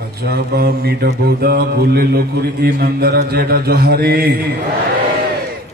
Ajaba mida boda gule lokuri I nandara jeda johari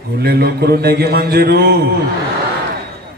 gule lokuru negi manjiru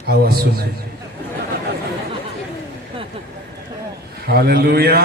awasu nai Hallelujah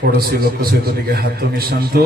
पड़ोसी लोक सहित टिके हाथ मिशांतु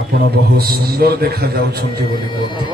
आपण बहुत सुंदर देखा जाउछंती बोली कहतु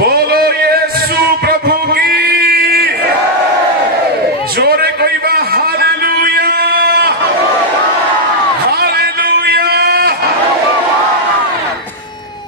बोलो यीशु प्रभु की जोरे कहबा हालेलुया हालेलुया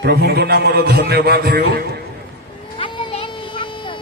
प्रभु को नाम रो धन्यवाद हेउ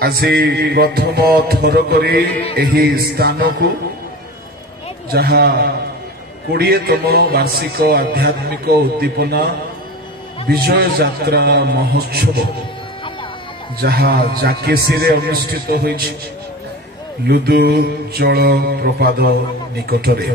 आज प्रथम थर करी एही स्थान को जहा 20तम वार्षिक आध्यात्मिक उद्दीपना विजय यात्रा महोत्सव जहा जाकेसी रे अनुष्ठित होइछि लुदु जल प्रपाद निकट रे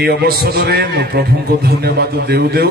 ए अवसर रे मो प्रभु को धन्यवाद देउ देउ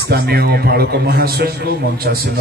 स्थानीय पालक महाशय को मंचासीन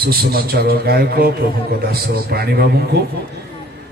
सुसमाचार गायक प्रभु दास पाणी बाबू को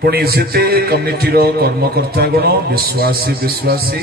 पुणी जेते कमिटीर कर्मकर्ता गण विश्वासी विश्वासी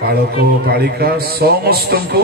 पालक पालिका समस्त को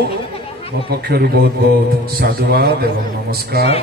मो पक्षर बहुत बहुत साधुवाद एवं नमस्कार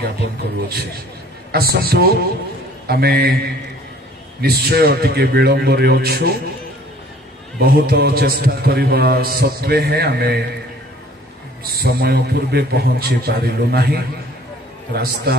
ज्ञापन करुछि आसंतु आमे निश्चय टिके विलंब रे अछु बहुत चेष्टा करबा सत्वे है आमे समय पूर्वे पहुंची पारिलु नाही रास्ता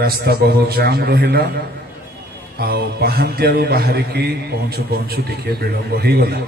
रास्ता बहुत जाम रहिला आउ पहांतियारू बाहरी की पहुंचु पहुंचु टिके विलंब हो गला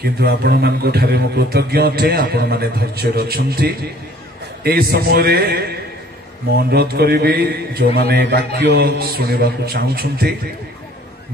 किंतु आपण मानको ठारे मो कृतज्ञ अटे आपण माने धैर्य रछंती ए समय रे मो अनुरोध करिबी जो माने वाक्य सुनिबा को चाहुछंती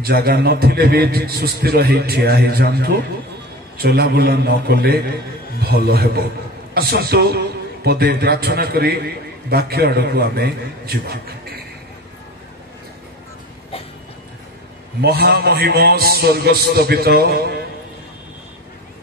जगह नथिले भी सुस्थिर हे ठिया हे जानतु चलाबुला न कले भलो हेबो असंतु पदे प्रार्थना करी वाक्य आड़कू आमे जीवा महामहिम स्वर्गस्थपित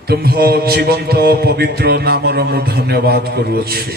तुम्ह जीवंत पवित्र नामर मु धन्यवाद करुछि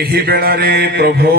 एही बेला रे प्रभु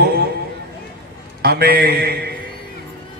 आमे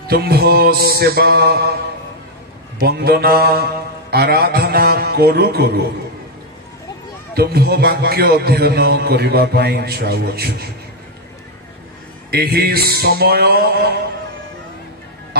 तुम्ह सेवा वंदना आराधना करू करू तुम्ह वाक्य अध्ययन करिबा पाई चाहुछु एही समय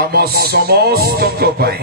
आम समस्त पाई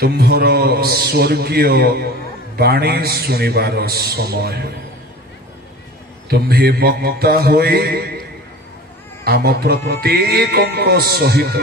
तुम्हर स्वर्गीय वाणी सुनिबार समय तुम्हे वक्ता होई आम प्रत्येक सहित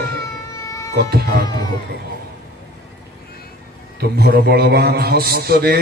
कथा कह प्रभु तुम्हर बलवान हस्तरे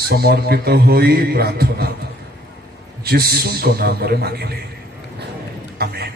समर्पित होई प्रार्थना यीशु को नाम रे मांगिले आमेन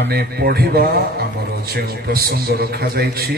आमे पढ़िबा हमर जे प्रसंग रखा जाइछि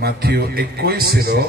माथियो 21 रो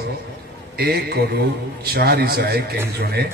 1 रु 4 जाए कहि जने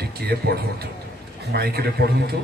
टिकिए पढोतु माइक रे पढोतु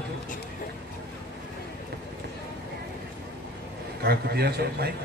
काकु दिया छ माइक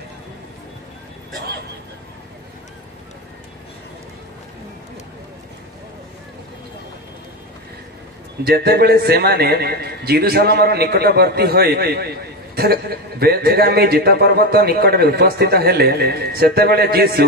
जेतेबेले से माने जेरूशलेमर निकटवर्ती होई बेथगामी जिता पर्वत निकट में उपस्थित हेले सेतेबेले यीशु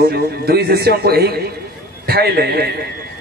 दुई शिष्यों को एही ठाइले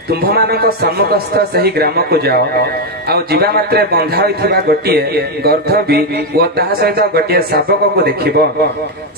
तुम्भ मानक सम्मुखस्थ सही ग्राम को जाओ आ जीवा मात्रे बंधा होइथिबा गोटिए गर्धबी ओ ताहा सहित गोटिए शावक को देखिबो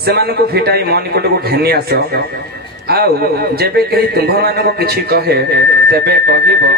सेमानको फिटाई मन निकट को घेनी आस आउ जेबे कही तुम्भ मानक किछि कहे तेबे कहिबो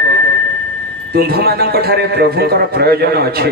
तुम्भ मानक ठारे प्रभुकर प्रयोजन अछि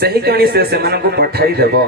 सही कणी से सेमानको पठाई देबो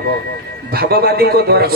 भाववादी को द्वारा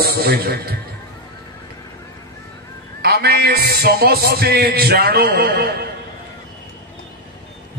आमे समस्ते जानो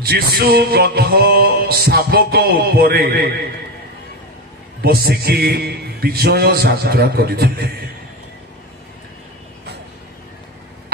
जीशु गध शावक उपरे बसिकी विजय यात्रा करथिले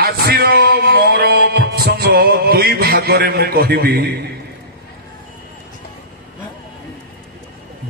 आजिर मोर प्रसंग दुई भागरे मु कहिबी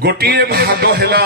गोटिए भाग हेला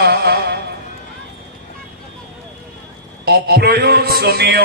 अप्रयोजनीय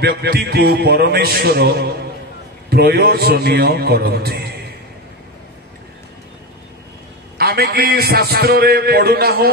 व्यक्ति को परमेश्वर प्रयोजनीय करते। आमे कि शास्त्र रे पढ़ुना हो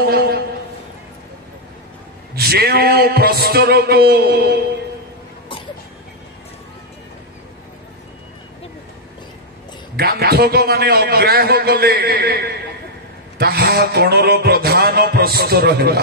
जेओ प्रस्तर को गांथक माने अग्राह्य कले ताहा कोणर प्रधान प्रस्तर है।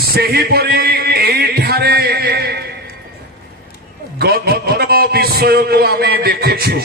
सेहीपरि एठारे गधर विषय को आमे देखुछु।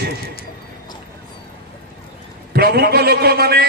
प्रमुख लोक माने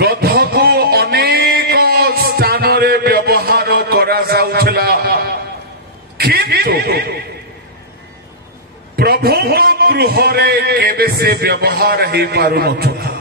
गध को अनेक स्थान रे व्यवहार करा जाउछला, किंतु प्रभु गृह रे केबे से व्यवहार ही पारु नथुला।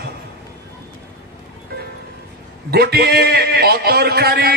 गोटिए अतरकारी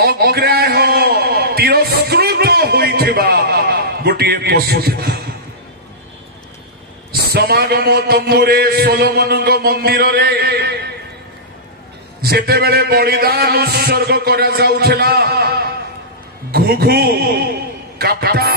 अग्राह्य तिरस्कृत होइथिबा गोटिए पशु थिला। समागम तंबुरे सोलोमन मंदिर रे जेते बेले बलिदान उत्सर्ग करा जाउछला, घुघु कापटा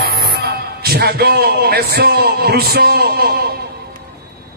छाग मेष वृष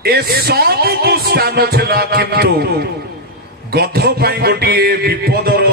ए सब स्थान थिला, किंतु गध पाई गोटिए विपदर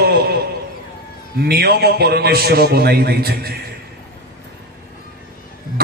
नियम परमेश्वर बनाई देइछले।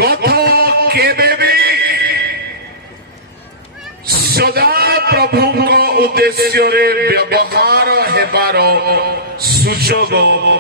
गध केबे भी सदा प्रभु को उद्देश्य रे व्यवहार हेबार सुजोग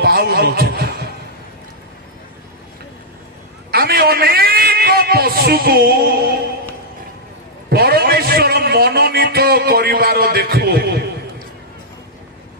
पाउ नथिला। आमी अनेक पशु को परमेश्वर मनोनीत करिवार देखु।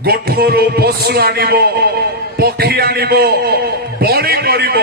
गोठरू पशु आनिब, पक्षी आनिब, बड़ी करिब,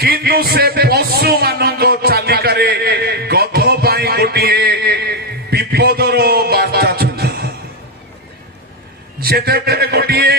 किंतु से पशु मानक चालिकारे गध पाई गोटिए विपदर वार्ता छला। जेतेबेले गोटिए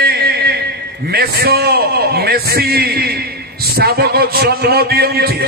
मेष मेसी शावक जन्म दियंती,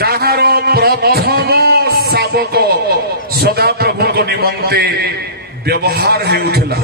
ताहार प्रथम शावक सदा प्रभु को निमंते व्यवहार हेउथला।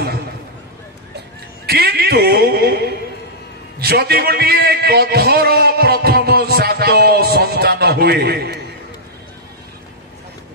किंतु जदि गोटिए गधर प्रथम जात संतान हुए,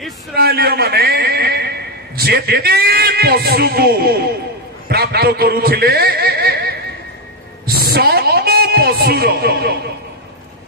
इस्राएलिय माने जेते पशु को प्राप्त करुथिले सब पशुर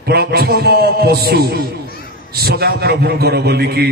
प्रथम पशु सदा प्रभुଙ୍କର बोलिकी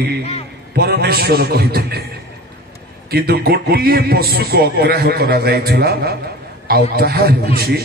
परमेश्वर कहिथिले। किंतु गोटिए पशु को अग्राह्य करा जाइथिला, आउ ताहा हेउछि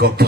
गध।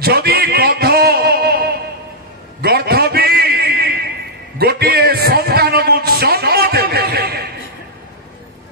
जदि गध गर्ध भी गोटिए संतान को जन्म देले,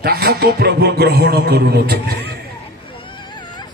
ताहाको प्रभु ग्रहण करू नथिले।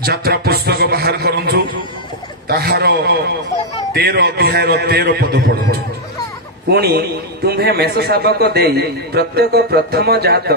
यात्रा पुस्तक बाहर करंतु, ताहार 13 अध्याय 13 पद पढ़ंतु। पुणी तुम्हे मेष शावक दे प्रत्येक प्रथम जात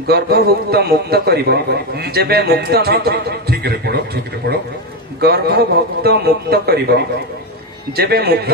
गर्भभुक्त मुक्त करिब, जेबे मुक्त न ठीक रे पढ़ो, ठीक रे पढ़ो। गर्भभुक्त मुक्त करिब, जेबे मुक्त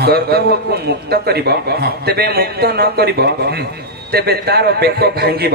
गर्भभुक्त मुक्त करिब, तेबे मुक्त न करिब, तेबे तार बेक भांगिब।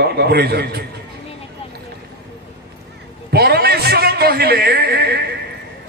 परमेश्वर कहिले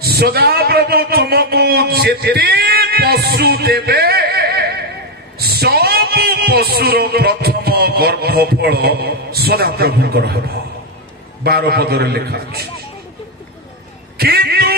सदा प्रभु तुमको जेते पशु देवे सब पशुर प्रथम गर्भफल सदा प्रभुଙ୍କର ହେବ। 12 पदरे लिखा ଅଛି। किंतु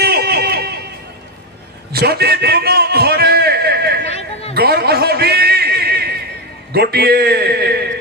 जदि तुम घरे गर्भ भी गोटिए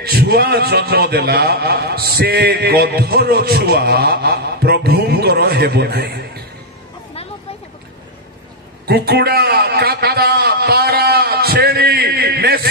छुआ जन्म देला, से गधर छुआ प्रभुଙ୍କର ହେବ ନାହିଁ। कुकुड़ा काकड़ा पारा छेड़ी मेष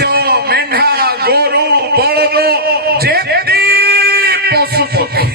मेढा गोरु बलद जेते पशु पक्षी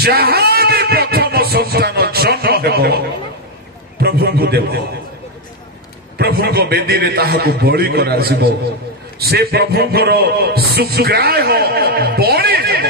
जहाँ भी प्रथम संतान जन्म हेब प्रभु को देव। प्रभु को बेदी रे ताहाको बलि कराजिब। से प्रभुଙ୍କର सुग्राह्य बलि हेब।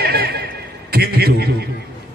किंतु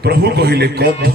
प्रभु कहिले गध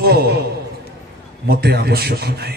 मते आवश्यक नहीं।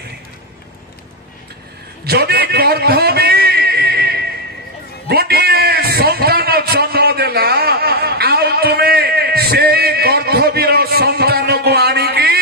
जदि गर्धवी गोटे संतान जन्म देला आउ तुमे से गर्धवीर संतान को आनिकी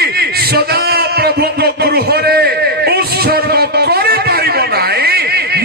सदा प्रभु गृह उत्सर्ग कर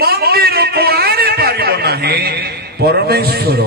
मंदिर को आनी पार नहीं। परमेश्वर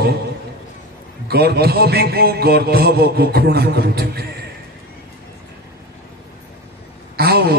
गर्धवी को गर्धव को घृणा करुले आओ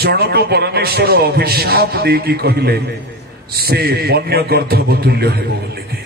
जन को परमेश्वर अभिशाप देकी कहले से वन्य गर्धव तुल्य है बोलिके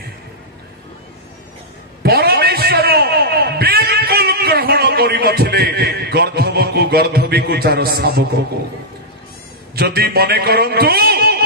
परमेश्वर बिल्कुल ग्रहण करनथिले गर्धव को गर्धवी को तार शावक को। जदि मने करंतु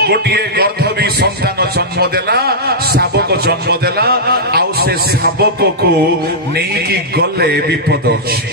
गोटे गर्धवी संतान जन्म देला शावक जन्म देला आउ से शावक को नहीं गले विपद अच्छे।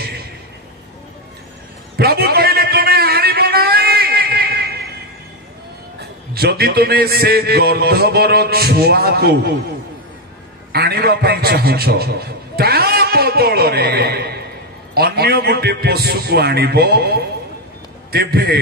प्रभु कहले तुम्हें आनिब नहीं जदि तुम्हें से गर्धवर छुआ को आनिबा पई चाहछ ता बदल रे अन्य गोटे पशु को आनिबो तेबे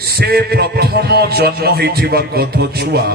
से प्रथम जन्म होइथिबा गध छुआ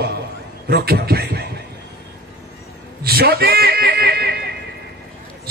रक्षा पाइबे। जदि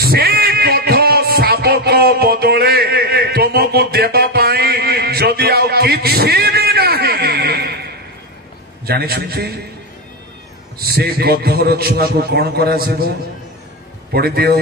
से गध शावक बदले तुमको देबा पाई जदि आउ किछि भी नहीं जानि छुंती से गधर छुआ को कौन करा जिवो पढ़ी दियो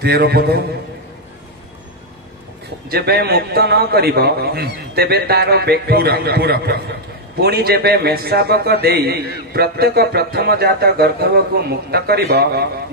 13 पद। जेबे मुक्त न करिब तेबे तार बेक पूरा पुणी जेबे मेषशावक देई प्रत्येक प्रथम जात गर्धव को मुक्त करिब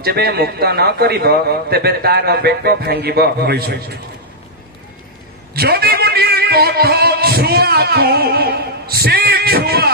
जेबे मुक्त न करिब तेबे तार बेक भांगिब। जदि गोटे गध छुआ को से छुआ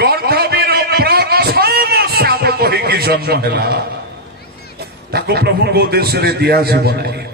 गर्धवीर प्रथम शावक होइकी जन्म हैला ताको प्रभु को उद्देश्य रे दिया जीव नहीं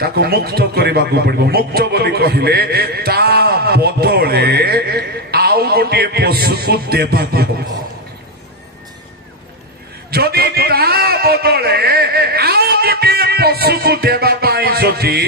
ताको मुक्त करबा को पड़िबो। मुक्त बोली कहिले ता बदले आउ गोटे पशु को देबा को हबो। जदि ता बदले आउ गोटे पशु को देबा पाई जदि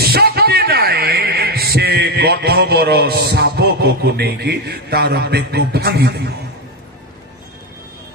शक्ति नहीं से गर्धवर शावक को नेकी तार बेक भांगी दियो।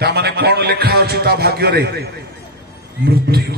ता माने कोन लेखा अछि ता भाग्य रे मृत्यु।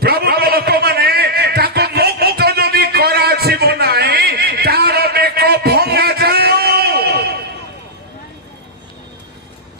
प्रभु लोक माने ताको मुक्त जदि करा जीव नाही तार बेक भंगा जाओ।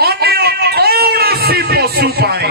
अन्य कौनसी पशु पाई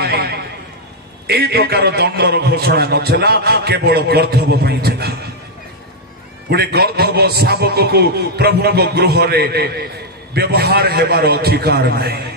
एई प्रकार दंडर घोषणा नछला केवल गर्धव पाई छला। गुडे गर्धव शावक को प्रभु को गृह रे व्यवहार हेबार अधिकार नाही।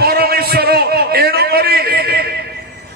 परमेश्वर एणु करी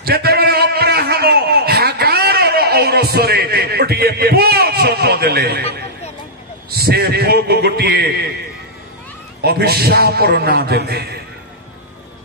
जेतेबेले अब्राहम हागार औरसरे गोटे पुओ जन्म देले से पुओ को गोटे अभिशापर ना देले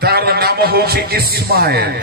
तार नाम होछि इस्माएल।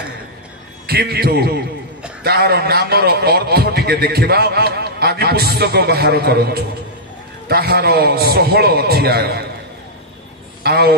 किंतु तार नामर अर्थ टिके देखिबा आदि पुस्तक बाहर करंतु ताहार 16 अध्याय आओ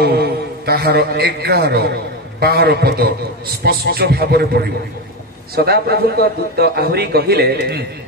ताहार 11-12 पद स्पष्ट भाव में पढ़िबो। सदा प्रभु को दूत आहुरी कहिले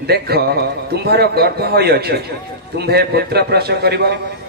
देख तुम्हार गर्भ होई अछि तुम्हे पुत्र प्रसव करिब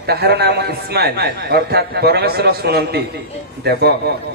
ताहार नाम इस्माएल अर्थात परमेश्वर सुनंती देव।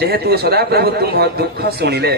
जेहेतु सदा प्रभु तुम दुख सुनिले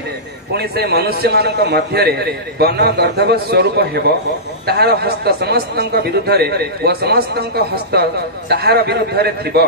पुणी से मनुष्य मानक मध्य वन गर्धव स्वरूप हेब ताहार हस्त समस्तंक विरुद्ध रे व समस्तंक हस्त ताहार विरुद्ध रे थिब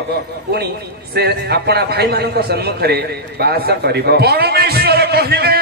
पुणी से अपना भाई मानक सम्मुख रे वास करिब। परमेश्वर कहिले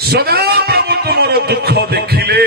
सदा प्रभु तुमरो दुख देखिले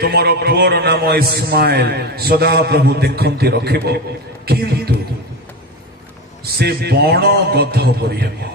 तुमरो पुअर नाम इस्माएल सदा प्रभु देखंती रखिबो किंतु से बण गध परि हेबो।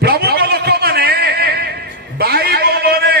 प्रभु लोक माने बाइबल रे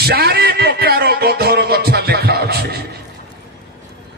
4 प्रकार गधर कथा लिखा अछि।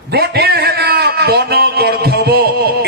गोटे हेला बन गर्धव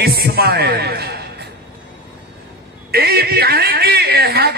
इस्माएल।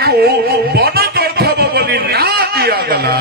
वन गर्धव बोली ना दिया गला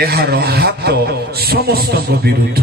एहार हाथ समस्त विरुद्ध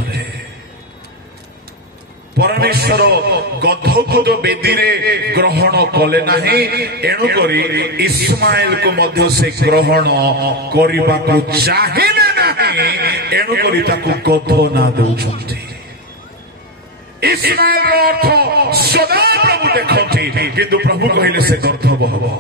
परमेश्वर गधको तो बेदी रे ग्रहण कले नाही एणुकरी इस्माइल को मध्य से ग्रहण करबा को चाहिले नाही एणुकरी ताकू गध ना दउछंती इस्माइल रो अर्थ सदा प्रभु देखंती किंतु प्रभु कहले से गर्थब हबो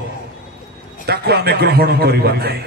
ताकू आमे ग्रहण करबा नाही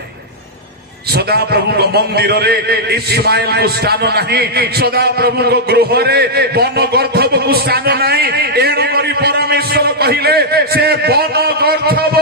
सदा प्रभु को मंदिर रे इस्माइल को स्थान नहीं सदा प्रभु को गृह रे वन गर्थब को स्थान नहीं एणु करी परमेश्वर कहिले से वन गर्थब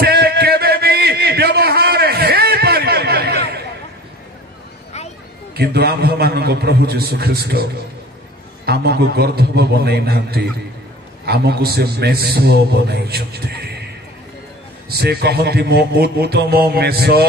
से केबे भी व्यवहार हे परिबे किंतु आम्भ मानको प्रभु यीशु ख्रीष्ट आमको गर्थब बनई नांती आमको से मेसो बनई छते से कहंती मो उत्तम मेसो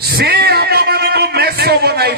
से आम मानक मेष बनाई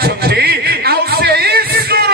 आउ से ईश्वर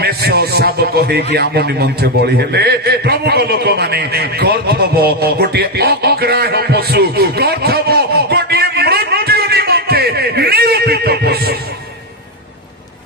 मेष शावक होगी आम निमंत्रे बड़ी हेले प्रभु को लोक माने गर्थब गोटे अग्राह्य पशु गर्थब गोटे मृत्यु निमंत्रे निरूपित पशु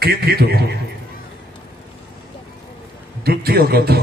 किंतु द्वितीय कथा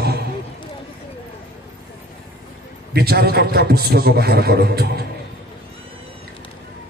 विचारकर्ता पुस्तक बाहर करतु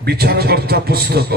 विचारकर्ता पुस्तक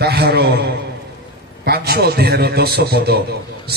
ताहार 5 अध्याय 10 पद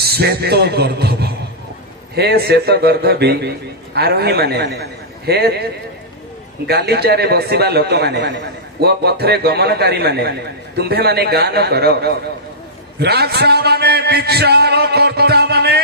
श्वेत गर्धब हे श्वेत गर्धबी आरोही माने हे गालीचारे बसिबा लोक माने वो पथरे गमनकारी माने तुम्भे माने गान कर राजा माने विचारकर्ता माने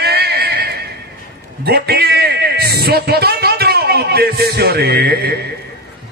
गोटिए स्वतंत्र उद्देश्य रे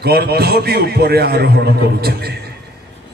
गर्धबी उपरे आरोहण करुले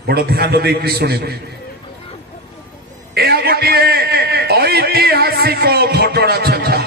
बड़ ध्यान देकी शुणिबे यह गोटे ऐतिहासिक घटना छा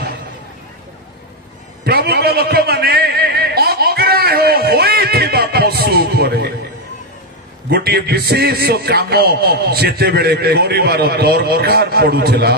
प्रभु को लोक माने अग्राह्य होइथिबा पशु उपरे गोटे विशेष काम जेते बेले करिवार दरकार पडुथिला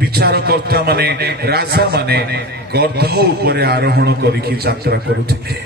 विचारकर्ता माने राजा माने गर्ध उपरे आरोहण करिकी यात्रा करुथिले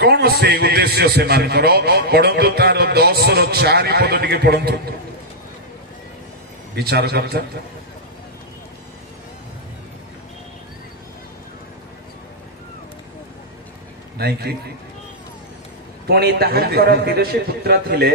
कौन से उद्देश्य से मान करो पढ़ंतु तार 10:4 पद टिके पढ़ंतु विचार करता नहीं कि पुणी ताहांकर 30 पुत्र थिले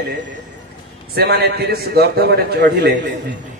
से माने 30 गर्धबरे चढ़िले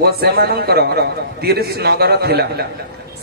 ओ से मानकर 30 नगर थिला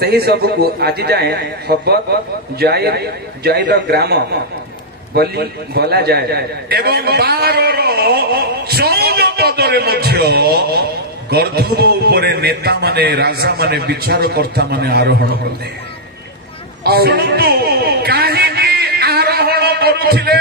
सही सब को आज जाए हबत जाइर ग्राम बोला जाए एवं 12 पदरे मध्य गर्धब उपरे नेता माने राजा माने विचारकर्ता माने आरोहण कले शुणु काहीकि आरोहण करुथिले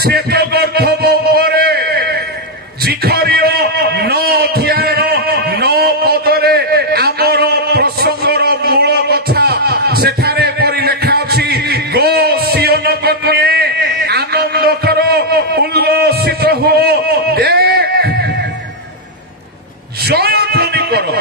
श्वेत गर्धब उपरे जिखरियो 9 अध्याय 9 पदरे आमर प्रसंगर मूल कथा सेठारे परि लेखा अछि गो सियोन कन्ये आनंद करो उल्लसित हो देख जय ध्वनि करो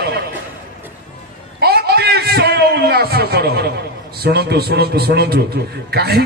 अतिशय उल्लास करो शुणु शुणु शुणु कहीं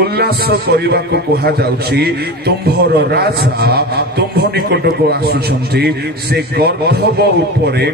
उल्लास करने को कहा जाउछि तुम्भर राजा तुम्भ निकट को आसुछंती से गर्धब उपरे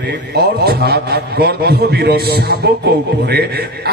अर्थात गर्धबीर शावक उपरे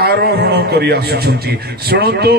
आरोहण करी आसुछंती शुणु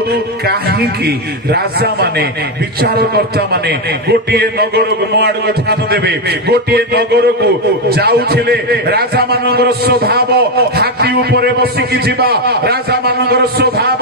कहीं राजा माने विचारकर्ता माने गोटे नगर को मो आड़ ध्यान देवे गोटे नगर को जाउथिले राजा मानकर स्वभाव हाथी उपरे बसिकी जीवा राजा मानकर स्वभाव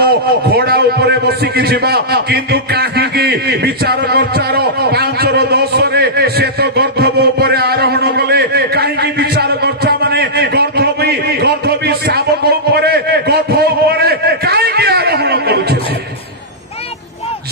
घोड़ा उपरे बसिकी जीवा किंतु काहीकि विचारकर्तार 5:10 रे श्वेत गर्धब उपरे आरोहण कले काहीकि विचारकर्ता माने गर्धबी शावक उपरे गर्ध उपरे काहीकि आरोहण करुछे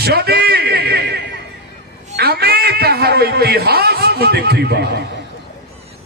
जदि आमे ताहार इतिहास को देखिबा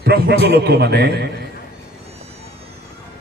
प्रभु लोक माने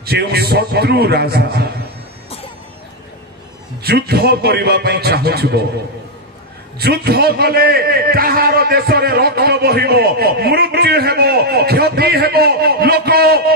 जे शत्रु राजा युद्ध करने चाहूब युद्ध कले ताहार देश में रक्त बहिब मृत्यु हेब क्षति हेब लोक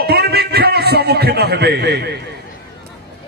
दुर्भिक्षर सम्मुखीन हेबे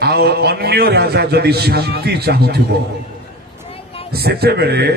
आउ अन्य राजा जदि शांति चाहूब सेते बेले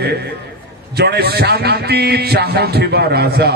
जड़े शांति चाहूथिबा राजा,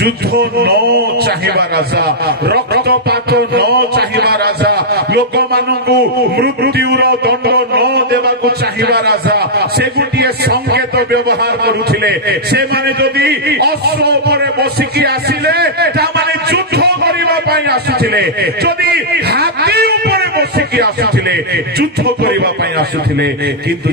युद्ध न चाहिबा राजा, रक्तपात न चाहिबा राजा, लोक मानकु मृत्युर दंड न देबाकु चाहिबा राजा, से गुटिए संकेत व्यवहार करुथिले। से माने जदि अश्व उपरे बसिकी आसिले ता माने युद्ध करिबा पई आसुथिले, जदि हाथी उपरे बसिकी आसुथिले युद्ध करिबा पई आसुथिले, किंतु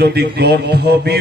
जदि गधी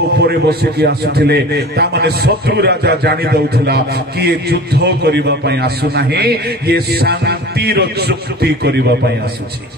उपरे बसिकी आसुथिले ता माने शत्रु राजा जानि दउथला कि ये युद्ध करिबा पई आसु नाही, ये शांतिर चुक्ति करिबा पई आसुछि।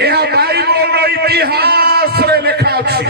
एहा बाइबलर इतिहास रे लेखा अछि।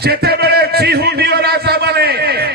जेतेबेले जिहुदीय राजा माने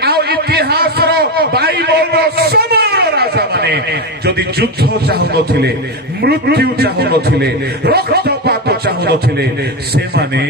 आ इतिहास रो बाइबलर समय राजा माने जदि युद्ध चाहु नथिले, मृत्यु चाहु नथिले, रक्तपात चाहु नथिले, से माने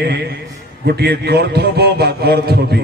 गोटे गर्धब बा गर्धबी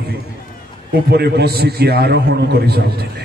उपरे बसिकी आरोहण करि जाउथिले।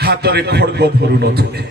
हातरे खड्ग धरु नथिले,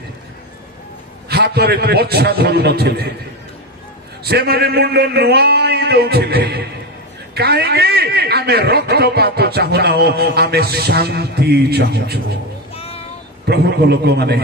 हातरे बच्छा धरु नथिले, से माने मुंड नुआई दउथिले। काहेकि आमे रक्तपात चाहुना हो, आमे शांति चाहूछु। प्रभु को लोक माने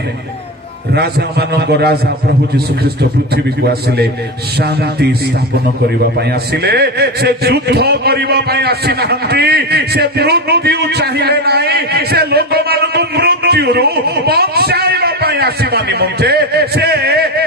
राजा मानक राजा प्रभु जीशु ख्रीष्ट पृथ्वी को आसिले शांति स्थापन करिबा पई आसिले। से युद्ध करिबा पई आसी नाहंती, से मृत्यु चाहिले नाही, से लोक मानक मृत्यु रो बचाइबा पई आसीबा निमंते से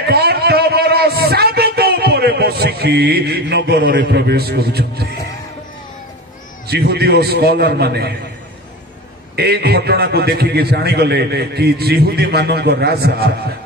गर्धबर साबक उपरे बसिकी नगर रे प्रवेश करूछन्ते। जिहुदी स्कॉलर माने ए घटना को देखिके जानिगले कि जिहुदी मानक राजा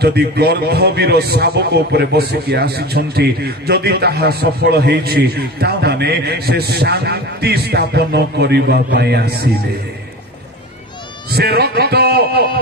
जदि गर्धबीर शाबक उपरे बसिकी आसिछन्ति, जदि ताहा सफल हेछि ता माने से शांति स्थापन करिबा पई आसिले। से रक्त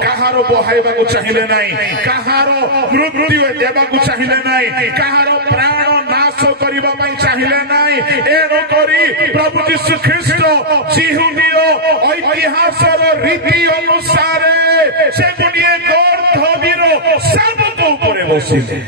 कहारो बहाइबाकु चाहिले नाही, कहारो मृत्यु देबाकु चाहिले नाही, कहारो प्राण नाश करिबा पई चाहिले नाही। एनो करी प्रभु यीशु ख्रीष्ट जिहुदीय इतिहासर रीति अनुसार से गुडिए गर्धबीर शाबक उपरे बसिले।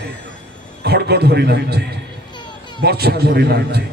खड्ग धरि नांते, बच्छा धरि नांते,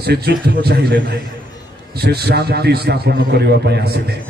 से युद्ध चाहिले नाही, से शांति स्थापन करिबा पई आसिले।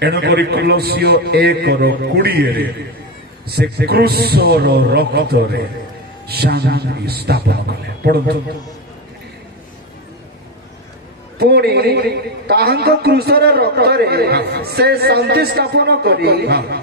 एणुकरी कलसिय 1:20 से क्रूसर रक्तरे शांति स्थापन कले। पढ़ो पुणी ताहांक क्रूसर रक्तरे से शांति स्थापन करी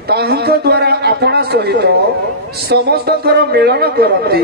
ताहांक द्वारा अपना सहित समस्तकर मिलन करती।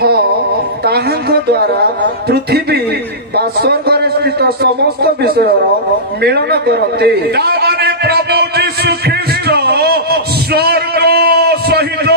हाँ, ताहांक द्वारा पृथ्वी बा स्वर्ग स्थित समस्त विषय मिलन करती। प्रभु यीशु ख्रीष्ट स्वर्ग सहित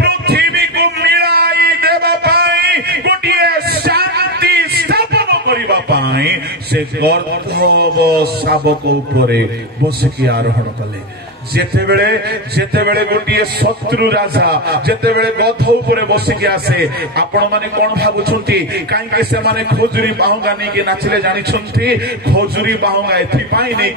पृथ्वी को मिलाई देबा पाई गोटिए शांति स्थापन करिबा पाई से गर्धब शाबक उपरे बसिकी आरोहण कले। जेतेबेले गोटिए शत्रु राजा जेतेबेले गध उपरे बसिकी आसे, आपण माने कोन भाबुछंती काहे से माने खोजुरी बाहुंगा नै कि नाचिले जानिछंती। खोजुरी बाहुंगा एथि पाई नै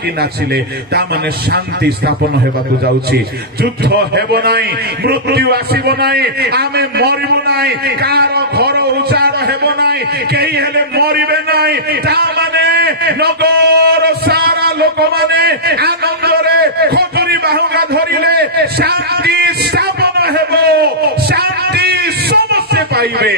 कि नाचिले ता माने शांति स्थापन हेबाकु जाउछि। युद्ध हेबो नाही, मृत्यु आसीबो नाही, आमे मरिबो नाही, कार घर उजाड़ हेबो नाही, केही हेले मरिबे नाही। ता माने नगर सारा लोक माने आनंद रे खोजुरी बाहुंगा धरिले शांति स्थापन हेबो, शांति समस्या पाइबे,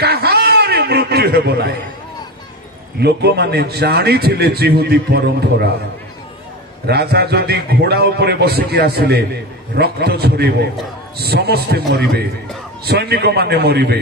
कहार मृत्यु हेबो नाही। लोक माने जानी थिले जिहुदी परंपरा राजा जदि घोड़ा उपरे बसिकी आसिले रक्त झरिबो, समस्ते मरिबे, सैनिक माने मरिबे,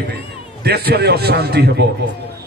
देश रे अशांति हेबो।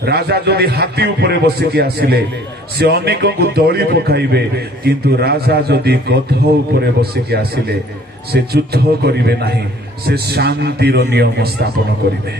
राजा जदि हाथी उपरे बसिकी आसिले से अनेक को दली पकाइबे, किंतु राजा जदि गध उपरे बसिकी आसिले से युद्ध करिवे नाही, से शांतिर नियम स्थापन करिवे।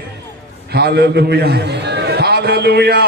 Hallelujah, hallelujah.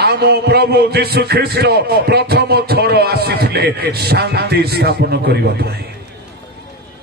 आम प्रभु यीशु ख्रीष्ट प्रथम थर आसीथिले शांति स्थापन करिवा पाई,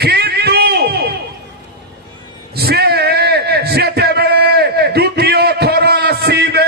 किंतु से जेतेबेले द्वितीय थर आसीबे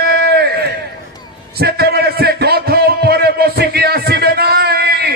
सेतेबेले से गध उपरे बसिकी आसीबे नाही।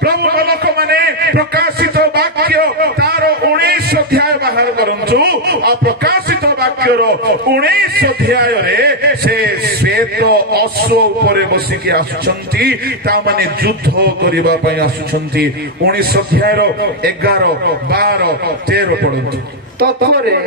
प्रभु लोक माने प्रकाशित वाक्य तार 19 अध्याय बाहर करंतु, और प्रकाशित वाक्यर 19 अध्याय रे से श्वेत श्वेत अश्व उपरे बसिकी आसुछंती तामाने युद्ध करिबा पई आसुछंती 19 अध्यायर 11 12 13 पढंतु। तत्परे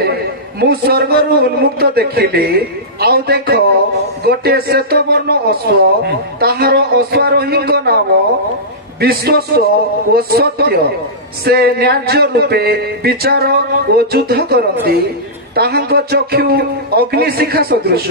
मु स्वर्गरु उन्मुक्त देखिली आउ देख गोटे श्वेतवर्ण अश्व ताहार अश्वारोही नाम विश्वस्त ओ सत्य से न्याय्य रूपे विचार ओ युद्ध करती ताहांक चक्षु अग्निशिखा सदृश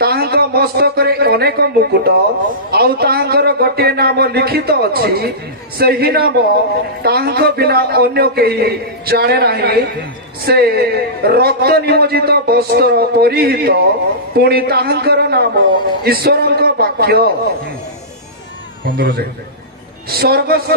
ताहांक मस्तकरे अनेक मुकुट आउ ताहांकर गोटे नाम लिखित अछि सही नाम ताहांक बिना अन्य केही जाने नाही से रक्त निमोजित वस्त्र परिहित पुणी ताहांकर नाम ईश्वरଙ୍କ वाक्य 15 जाय स्वर्गस्थ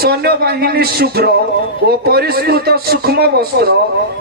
सैन्य बाहिनी शुभ्र और परिष्कृत सूक्ष्म वस्त्र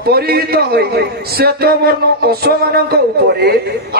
परिहित होई श्वेतवर्ण अश्वमानक उपरे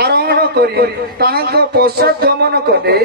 आरोहण करी ताहांक पश्चात गमन कले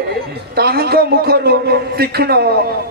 ताहांक मुखरु तीक्ष्ण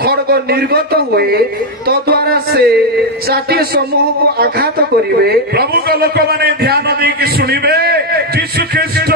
खड्ग निर्गत हुए तद्वारा से जाति समूह को आघात करिवे। प्रभु को लोक माने ध्यान देकी सुनिबे यीशु ख्रीष्ट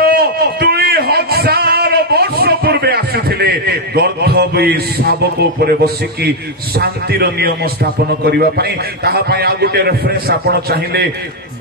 2000 वर्ष पूर्वे आसीथिले गर्भवी शावक उपरे बसिकी शांतिर नियम स्थापन करिवा पई ताहा पई आ गुटे रेफरेंस आपण चाहिए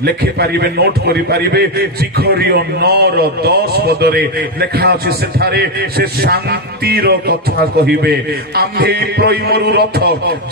लेखि पारिबे नोट करि पारिबे जिखरियो 9:10 पदरे लेखा अछि सेठारे से शांतिर कथा कहिबे आम्भे प्रइमरु रथ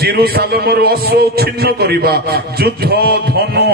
जेरूसालेमरु अश्व छिन्न करिबा युद्ध धनु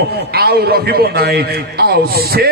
आउ रहिबो नाही आउ से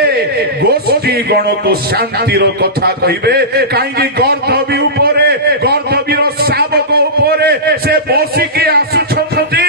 गोष्ठी गण को शांतिर कथा कहिबे काईकि गर्भवी उपरे गर्भवीर शावक उपरे से बसिकी आसुछंती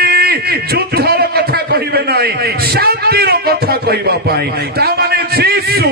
युद्धर कथा कहिबे नाही शांतिर कथा कहिबा पाई ता माने यीशु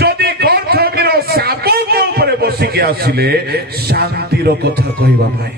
जदि गर्भवीर शावक उपरे बसिकी आसिले शांतिर कथा कहिबा पाई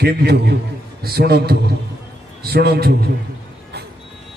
किंतु सुनंतु सुनंतु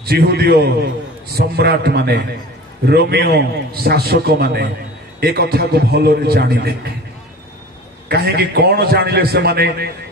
जिहुदीय सम्राट माने रोमियो शासक माने ए कथा को भलरे जानिले कहीं कौन जानिले से माने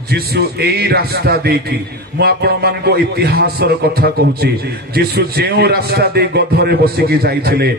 जीशु एई रास्ता देकी मु आपण मान को इतिहास कथा कहूची जीशु जेउ रास्ता दे गधरे बसिकी जाइथिले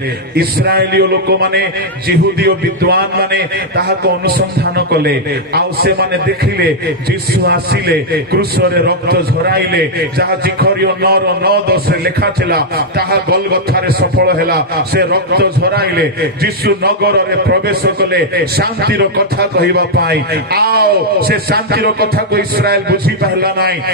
इस्राएलीय लोक माने जिहुदीय विद्वान माने ताहा को अनुसंधान कले आउ से माने देखिले जीशु आसिले क्रूस रे रक्त झराइले जहा जिखरियो 9:10 रे लेखा थिला ताहा गोलगथा रे सफल हेला से रक्त झराइले जीशु नगर रे प्रवेश कले शांतिर कथा कहिबा आओ से शांतिर कथा को इस्राएल बुझी पारला नाई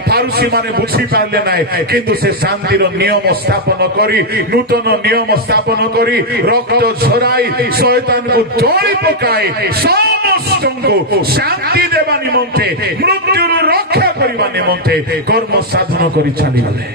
फारूसी माने बुझी पारले नाई किंतु से शांतिर नियम स्थापन करी नूतन नियम स्थापन करी रक्त झराई शैतान को दौड़ी पकाई समस्त को शांति देवा निमंते मृत्यु रक्षा करबा निमंते कर्म साधन करी चली गले।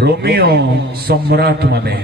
रोमियो सम्राट माने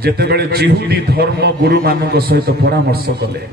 जेतेबेले जिहुदी धर्म गुरु मानक सहित परामर्श कले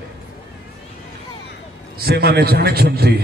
से माने जानिछंती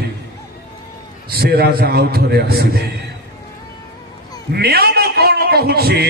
से राजा आउ थरे आसीबे नियम कोन कहूची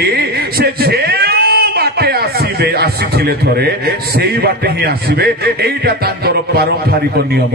से जेउ बाटे आसीबे आसीथिले थरे सेही बाटे ही आसीबे एईटा तांकर पारंपरिक नियम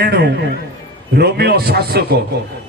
एणु रोमियो शासक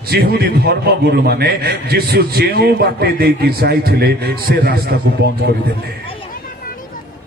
जिहुदी धर्म गुरु माने जीशु जेउ बाटे देकी जाइथिले से रास्ता को बंद करि देले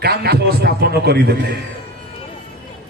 कांथ स्थापन करि देले।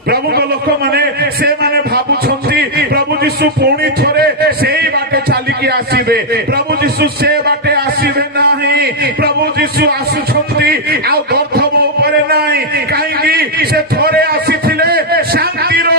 प्रभु लोक माने से माने भाबुछंती प्रभु जीशु पुणी थरे सेही बाटे चालिकी आसीबे प्रभु जीशु से बाटे आसीबे नाही प्रभु जीशु आसुछंती आ गर्भव उपरे नाही काईकि से थरे आसीथिले शांतिर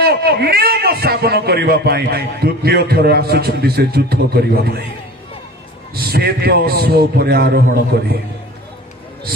नियम स्थापन करिबा पाई द्वितीय थर आसुछंती से युद्ध करिबा पाई श्वेत अश्व उपरे आरोहण करी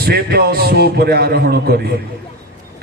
श्वेत अश्व उपरे आरोहण करी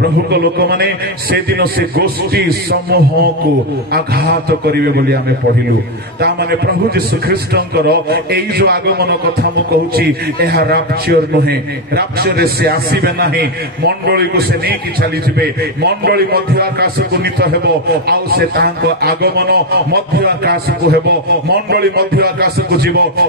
प्रभु को लोक माने से दिन से गोष्ठी समूह को आघात करिवे बोली आमे पढिलु ता माने प्रभु यीशु ख्रीष्टंकर एई जो आगमन कथा मु कहूची एहा राप्चर नहे राप्चर से आसीबे नाही मंडली को से नै कि चली जिवे मंडली मध्य आकाश को नीत हेबो आउ से तांको आगमन मध्य आकाश को हेबो मंडली मध्य आकाश को जीवो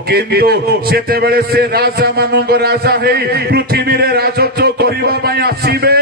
किंतु जेते बेले से राजा मानंग राजा हेई पृथ्वी रे राजत्व करिबा पई आसीबे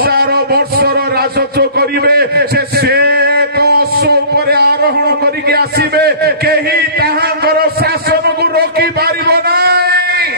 1000 वर्षर राजत्व करिवे से श्वेत अश्व उपरे आरोहण करिके आसीबे केही ताहांकर शासन को रोकी पारिबो नाही।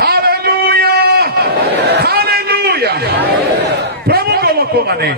हालेलुया हालेलुया ମାନେ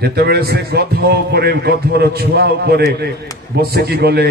ଯେତେବେଳେ ସେ ଗଧ ଉପରେ ଗଧର ଛୁଆ ଉପରେ ବସିକି ଗଲେ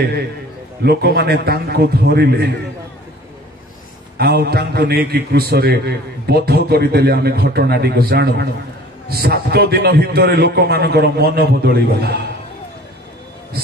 ଲୋକମାନେ ତାଙ୍କୁ ଧରିଲେ ଆଉ ତାଙ୍କୁ ନେଇକି କ୍ରୁଶରେ ବଧ କରିଦେଲେ। ଆମେ ଘଟଣାଟିକୁ ଜାଣୁ। 7 ଦିନ ଭିତରେ ଲୋକମାନଙ୍କର ମନ ବଦଳିଗଲା।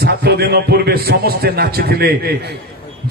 7 ଦିନ ପୂର୍ବେ ସମସ୍ତେ ନାଚିଥିଲେ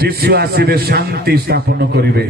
ଯୀଶୁ ଆସିବେ ଶାନ୍ତି ସ୍ଥାପନ କରିବେ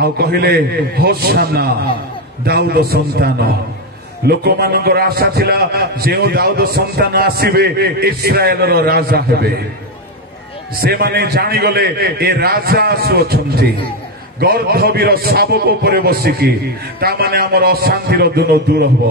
ଆଉ କହିଲେ ହୋଶାନା ଦାଉଦ ସନ୍ତାନ। ଲୋକମାନଙ୍କର ଆଶା ଥିଲା ଯେଉଁ ଦାଉଦ ସନ୍ତାନ ଆସିବେ ଇସ୍ରାଏଲର ରାଜା ହେବେ। ସେମାନେ ଜାଣିଗଲେ ଏ ରାଜା ଆସୁଅଛନ୍ତି ଗର୍ଦ୍ଧବୀର ଶାବକ ଉପରେ ବସିକି। ତାମାନେ ଆମର ଅଶାନ୍ତିର ଦିନ ଦୂର ହେବ,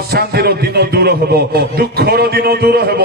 ଅଶାନ୍ତିର ଦିନ ଦୂର ହେବ, ଦୁଃଖର ଦିନ ଦୂର ହେବ,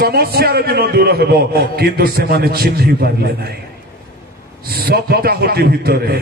ସମସ୍ୟାର ଦିନ ଦୂର ହେବ। କିନ୍ତୁ ସେମାନେ ଚିହ୍ନି ପାରିଲେ ନାହିଁ। ସପ୍ତାହଟି ଭିତରେ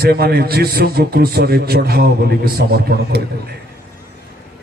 ସେମାନେ ଯୀଶୁଙ୍କୁ କ୍ରୁଶରେ ଚଢାଅ ବୋଲିକି ସମର୍ପଣ କରିଦେଲେ।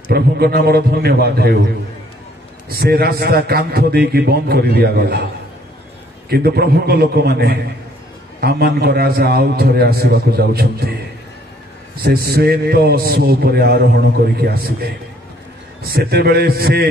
ପ୍ରଭୁଙ୍କ ନାମର ଧନ୍ୟବାଦ ହେଉ। ସେ ରାସ୍ତା କାନ୍ଥ ଦେଇକି ବନ୍ଦ କରି ଦିଆଗଲା। କିନ୍ତୁ ପ୍ରଭୁଙ୍କ ଲୋକମାନେ ଆମମାନଙ୍କ ରାଜା ଆଉ ଥରେ ଆସିବାକୁ ଯାଉଛନ୍ତି। ସେ ଶ୍ଵେତ ଅଶ୍ଵ ଉପରେ ଆରୋହଣ କରିକି ଆସିବେ। ସେତେବେଳେ ସେ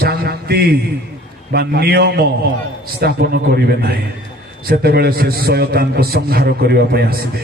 ଶାନ୍ତି ବା ନିୟମ ସ୍ଥାପନ କରିବେ ନାହିଁ। ସେତେବେଳେ ସେ ଶୟତାନକୁ ସଂହାର କରିବା ପାଇଁ ଆସିବେ।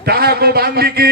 ତାହାକୁ ବାନ୍ଧିକି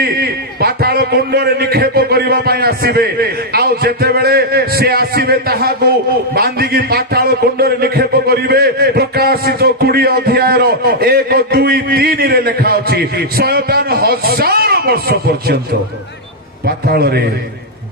ପାତାଳ କୁଣ୍ଡରେ ନିକ୍ଷେପ କରିବା ପାଇଁ ଆସିବେ। ଆଉ ଯେତେବେଳେ ସେ ଆସିବେ ତାହାକୁ ବାନ୍ଧିକି ପାତାଳ କୁଣ୍ଡରେ ନିକ୍ଷେପ କରିବେ। ପ୍ରକାଶିତ 20 ଅଧ୍ୟାୟର 1, 2, 3ରେ ଲେଖା ଅଛି ଶୟତାନ 1000 ବର୍ଷ ପର୍ଯ୍ୟନ୍ତ ପାତାଳରେ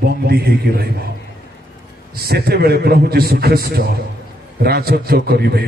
ବନ୍ଦୀ ହେଇକି ରହିବ। ସେତେବେଳେ ପ୍ରଭୁ ଯୀଶୁ ଖ୍ରୀଷ୍ଟ ରାଜତ୍ୱ କରିବେ।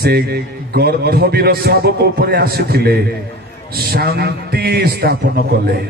ସେ ଗର୍ଦ୍ଧବୀର ଶାବକ ଉପରେ ଆସିଥିଲେ, ଶାନ୍ତି ସ୍ଥାପନ କଲେ।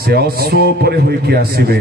ସେ ଅଶ୍ଵ ଉପରେ ହୋଇକି ଆସିବେ,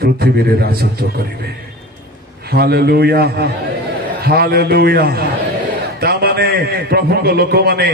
ପୃଥିବୀରେ ରାଜତ୍ୱ କରିବେ। Hallelujah, hallelujah. ତାମାନେ ପ୍ରଭୁଙ୍କ ଲୋକମାନେ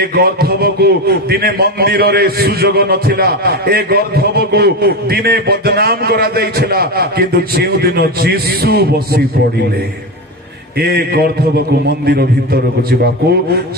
ଏ ଗର୍ଦ୍ଧବକୁ ଦିନେ ମନ୍ଦିରରେ ସୁଯୋଗ ନଥିଲା, ଏ ଗର୍ଦ୍ଧବକୁ ଦିନେ ବଦନାମ କରାଯାଇଥିଲା। କିନ୍ତୁ ଯେଉଁଦିନ ଯୀଶୁ ବସି ପଡ଼ିଲେ ଏ ଗର୍ଦ୍ଧବକୁ ମନ୍ଦିର ଭିତରକୁ ଯିବାକୁ,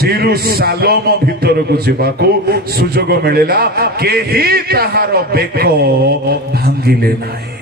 ଜେରୁସାଲେମ ଭିତରକୁ ଯିବାକୁ ସୁଯୋଗ ମିଳିଲା। କେହି ତାହାର ବେକ ଭାଙ୍ଗିଲେ ନାହିଁ।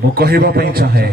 ମୁଁ କହିବା ପାଇଁ ଚାହେଁ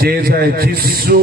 ଯେ ଯାଏ ଯୀଶୁ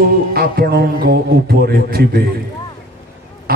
ଆପଣଙ୍କ ଉପରେ ଥିବେ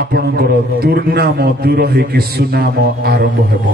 ଆପଣଙ୍କର ଦୁର୍ନାମ ଦୂର ହେଇକି ସୁନାମ ଆରମ୍ଭ ହେବ।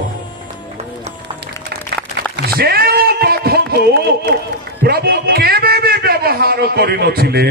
ଯେଉଁ କଥାକୁ ପ୍ରଭୁ କେବେ ବି ବ୍ୟବହାର କରିନଥିଲେ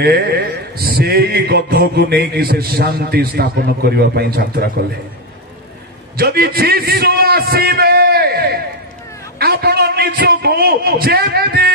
ସେଇ ଗଧକୁ ନେଇକି ସେ ଶାନ୍ତି ସ୍ଥାପନ କରିବା ପାଇଁ ଯାତ୍ରା କଲେ। ଯଦି ଯୀଶୁ ଆସିବେ ଆପଣ ନିଜକୁ ଯେତେ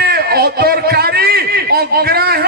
ଅଦରକାରୀ, ଅଗ୍ରାହ୍ୟ,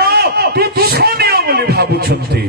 ତୁଚ୍ଛନୀୟ ବୋଲି ଭାବୁଛନ୍ତି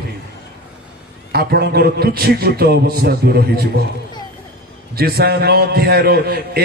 ଆପଣଙ୍କର ତୁଚ୍ଛୀକୃତ ଅବସ୍ଥା ଦୂର ହେଇଯିବ। ଯେସାୟା 9 ଅଧ୍ୟାୟର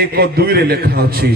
1, 2ରେ ଲେଖା ଅଛି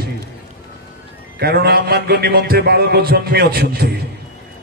କାରଣ ଆମମାନଙ୍କ ନିମନ୍ତେ ବାଳକ ଜନ୍ମି ଅଛନ୍ତି।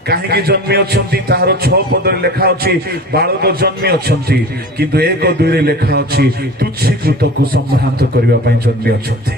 କାହିଁକି ଜନ୍ମି ଅଛନ୍ତି ତାହାର 6 ପଦରେ ଲେଖା ଅଛି ବାଳକ ଜନ୍ମି ଅଛନ୍ତି। କିନ୍ତୁ 1, 2ରେ ଲେଖା ଅଛି ତୁଚ୍ଛୀକୃତକୁ ସମ୍ଭ୍ରାନ୍ତ କରିବା ପାଇଁ ଜନ୍ମି ଅଛନ୍ତି।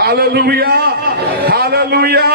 Hallelujah, hallelujah.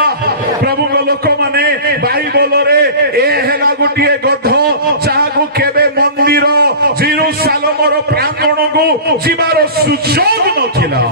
ପ୍ରଭୁଙ୍କ ଲୋକମାନେ ବାଇବଲରେ ଏ ହେଲା ଗୋଟିଏ ଗଧ ଯାହାକୁ କେବେ ମନ୍ଦିର ଜେରୁସାଲେମର ପ୍ରାଙ୍ଗଣକୁ ଯିବାର ସୁଯୋଗ ନଥିଲା।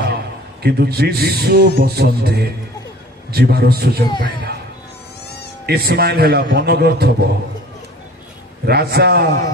କିନ୍ତୁ ଯୀଶୁ ବସନ୍ତେ ଯିବାର ସୁଯୋଗ ପାଇଲା। ଇସ୍ମାଇଲ ହେଲା ବନଗର୍ଦ୍ଧବ। ରାଜା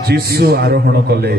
ଯୀଶୁ ଆରୋହଣ କଲେ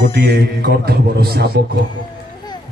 ଗୋଟିଏ ଗର୍ଦ୍ଧବର ଶାବକ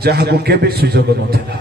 ଯାହାକୁ କେବେ ସୁଯୋଗ ନଥିଲା।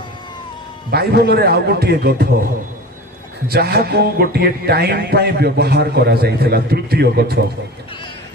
ବାଇବଲରେ ଆଉ ଗୋଟିଏ ଗଧ ଯାହାକୁ ଗୋଟିଏ ଟାଇମ ପାଇଁ ବ୍ୟବହାର କରାଯାଇଥିଲା, ତୃତୀୟ ଗଧ,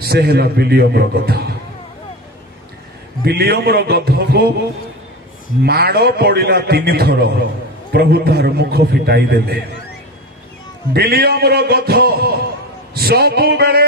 ସେ ହେଲା ବିଲିୟମର ଗଧ। ବିଲିୟମର ଗଧକୁ ମାଡ଼ ପଡ଼ିଲା 3 ଥର, ପ୍ରଭୁ ତାର ମୁଖ ଫିଟାଇ ଦେଲେ। ବିଲିୟମର ଗଧ ସବୁବେଳେ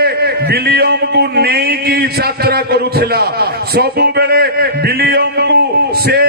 ବିଲିୟମକୁ ନେଇକି ଯାତ୍ରା କରୁଥିଲା। ସବୁବେଳେ ବିଲିୟମକୁ ସେ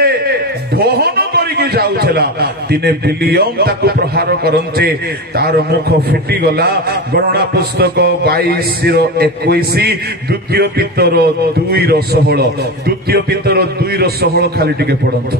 ବହନ କରିକି ଯାଉଥିଲା। ଦିନେ ବିଲିୟମ ତାକୁ ପ୍ରହାର କରନ୍ତେ ତାର ମୁଖ ଫିଟିଗଲା। ଗଣନା ପୁସ୍ତକ 22:21, ଦ୍ୱିତୀୟ ପିତର 2:16, ଦ୍ୱିତୀୟ ପିତର 2:16 ଖାଲି ଟିକେ ପଢନ୍ତୁ।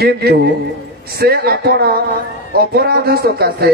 କିନ୍ତୁ ସେ ଆପଣା ଅପରାଧ ସକାଶେ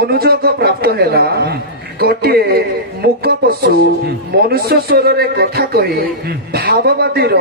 ଅନୁଯୋଗ ପ୍ରାପ୍ତ ହେଲା। ଗୋଟିଏ ମୂକ ପଶୁ ମନୁଷ୍ୟ ସ୍ୱରରେ କଥା କହି ଭାବବାଦୀର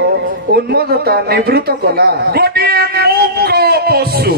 ଉନ୍ମତ୍ତତା ନିବୃତ୍ତ କଲା। ଗୋଟିଏ ମୂକ ପଶୁ,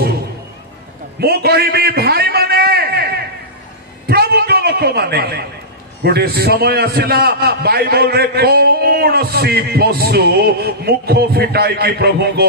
ମୁଁ କହିବି ଭାଇ ମାନେ, ପ୍ରଭୁଙ୍କ ଲୋକମାନେ, ଗୋଟେ ସମୟ ଆସିଲା ବାଇବଲରେ କୌଣସି ପଶୁ ମୁଖ ଫିଟାଇକି ପ୍ରଭୁଙ୍କ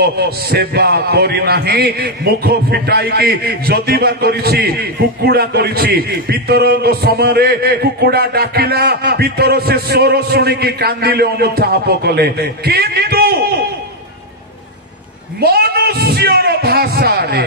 ସେବା କରିନାହିଁ। ମୁଖ ଫିଟାଇକି ଯଦି ବା କରିଛି, କୁକୁଡ଼ା କରିଛି। ପିତରଙ୍କ ସମୟରେ କୁକୁଡ଼ା ଡାକିଲା, ପିତର ସେ ସ୍ୱର ଶୁଣିକି କାନ୍ଦିଲେ, ଅନୁତାପ କଲେ। କିନ୍ତୁ ମନୁଷ୍ୟର ଭାଷାରେ,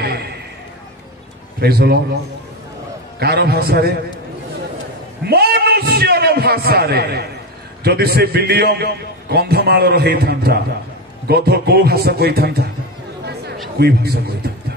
କାହାର ଭାଷାରେ? ମନୁଷ୍ୟର ଭାଷାରେ। ଯଦି ସେ ବିଲିୟମ କନ୍ଧମାଳର ହେଇଥାନ୍ତା, ଗଧ କୋଉ ଭାଷା କହିଥାନ୍ତା? କୁଇ ଭାଷା କହିଥାନ୍ତା।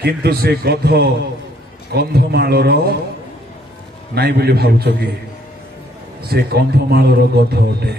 କିନ୍ତୁ ସେ ଗଧ କନ୍ଧମାଳର ନାଇଁ ବୋଲି ଭାବୁଛ କି? ସେ କନ୍ଧମାଳର ଗଧ ଅଟେ।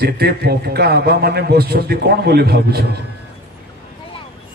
ଯେତେ ପପକା ଆବା ମାନେ ବସିଛନ୍ତି କଣ ବୋଲି ଭାବୁଛ?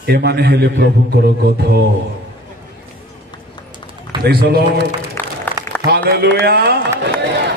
ଏମାନେ ହେଲେ ପ୍ରଭୁଙ୍କର ଗଧ।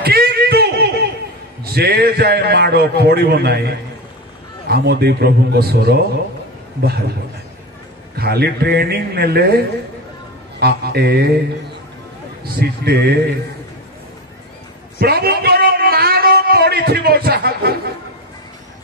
କିନ୍ତୁ ଯେ ଯାଏ ମାଡ଼ ପଡିବ ନାହିଁ, ଆମ ଦେଇ ପ୍ରଭୁଙ୍କ ସ୍ୱର ବାହାରିବ ନାହିଁ। ଖାଲି ଟ୍ରେନିଂ ନେଲେ ସିଟେ ପ୍ରଭୁଙ୍କର ମାଡ଼ ପଡିଥିବ ଯାହାକୁ।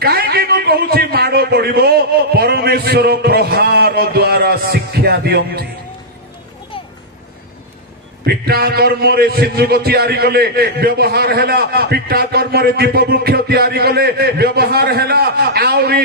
କାହିଁକି ମୁଁ କହୁଛି ମାଡ଼ ପଡିବ? ପରମେଶ୍ୱର ପ୍ରହାର ଦ୍ୱାରା ଶିକ୍ଷା ଦିଅନ୍ତି। ପିଟା କର୍ମରେ ସିନ୍ଦୁକ ତିଆରି କଲେ, ବ୍ୟବହାର ହେଲା। ପିଟା କର୍ମରେ ଦୀପ ବୃକ୍ଷ ତିଆରି କଲେ, ବ୍ୟବହାର ହେଲା। ଆହୁରି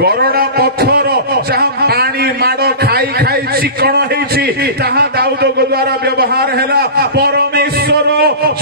ଗରଡା ପଥର ଯାହା ପାଣି ମାଡ଼ ଖାଇ ଖାଇ ଚିକଣ ହେଇଛି, ତାହା ଦାଉଦଙ୍କ ଦ୍ୱାରା ବ୍ୟବହାର ହେଲା। ପରମେଶ୍ୱର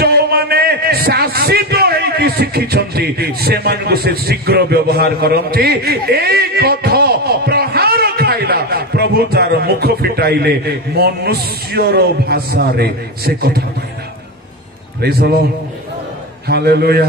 ଯୋଉମାନେ ଶାସିତ ହେଇକି ଶିଖିଛନ୍ତି, ସେମାନଙ୍କୁ ସେ ଶୀଘ୍ର ବ୍ୟବହାର କରନ୍ତି। ଏଇ ଗଧ ପ୍ରହାର ଖାଇଲା, ପ୍ରଭୁ ତାର ମୁଖ ଫିଟାଇଲେ, ମନୁଷ୍ୟର ଭାଷାରେ ସେ କଥା କହିଲା। ପ୍ରେଜ୍ ଦ ଲର୍ଡ, ହାଲେଲୁୟା।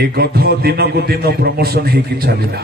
ଏ ଗଧ ଦିନକୁ ଦିନ ପ୍ରମୋଶନ ହେଇକି ଚାଲିଲା।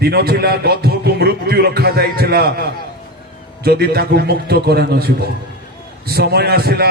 ଦିନ ଥିଲା ଗଧକୁ ମୃତ୍ୟୁ ରଖାଯାଇଥିଲା ଯଦି ତାକୁ ମୁକ୍ତ କରାନଯିବ। ସମୟ ଆସିଲା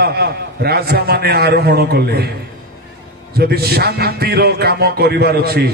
ରାଜା ମାନେ ଆରୋହଣ କଲେ। ଯଦି ଶାନ୍ତିର କାମ କରିବାର ଅଛି,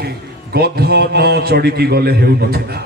ଗଧ ନ ଚଢିକି ଗଲେ ହେଉନଥିଲା।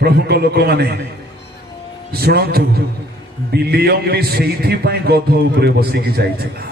ପ୍ରଭୁଙ୍କ ଲୋକମାନେ ଶୁଣନ୍ତୁ, ବିଲିୟମ ବି ସେଇଥିପାଇଁ ଗଧ ଉପରେ ବସିକି ଯାଇଥିଲା।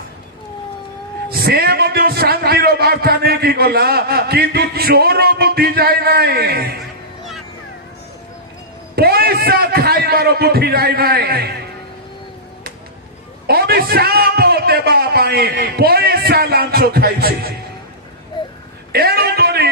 ସେ ମଧ୍ୟ ଶାନ୍ତିର ବାର୍ତ୍ତା ନେଇକି ଗଲା, କିନ୍ତୁ ଚୋର ବୁଦ୍ଧି ଯାଇ ନାହିଁ, ପଇସା ଖାଇବାର ବୁଦ୍ଧି ଯାଇ ନାହିଁ। ଅଭିଶାପ ଦେବା ପାଇଁ ପଇସା ଲାଞ୍ଚ ଖାଇଛି। ଏଣୁକରି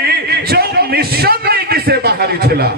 ଯୋଉ ମିଶନ ନେଇକି ସେ ବାହାରିଥିଲା,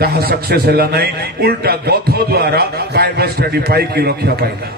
ତାହା ସକ୍ସେସ ହେଲା ନାହିଁ। ଉଲ୍ଟା ଗଧ ଦ୍ୱାରା ବାଇବଲ ଷ୍ଟଡି ପାଇକି ରକ୍ଷା ପାଇଲା।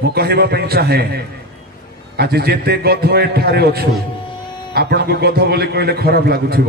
ମୁଁ କହିବା ପାଇଁ ଚାହେଁ, ଆଜି ଯେତେ ଗଧ ଏଠାରେ ଅଛୁ, ଆପଣଙ୍କୁ ଗଧ ବୋଲି କହିଲେ ଖରାପ ଲାଗୁଥିବ,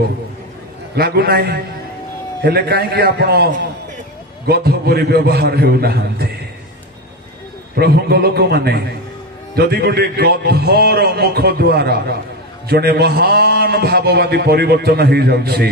ଲାଗୁନାହିଁ? ହେଲେ କାହିଁକି ଆପଣ ଗଧ ପରି ବ୍ୟବହାର ହେଉନାହାନ୍ତି? ପ୍ରଭୁଙ୍କ ଲୋକମାନେ, ଯଦି ଗୋଟେ ଗଧର ମୁଖ ଦ୍ୱାରା ଜଣେ ମହାନ ଭାବବାଦୀ ପରିବର୍ତ୍ତନ ହେଇଯାଉଛି,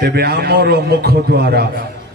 ତେବେ ଆମର ମୁଖ ଦ୍ୱାରା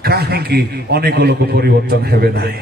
କାହିଁକି ଅନେକ ଲୋକ ପରିବର୍ତ୍ତନ ହେବେ ନାହିଁ?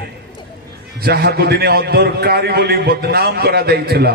ଯାହାକୁ ଦିନେ ଅଦରକାରୀ ବୋଲି ବଦନାମ କରାଯାଇଥିଲା,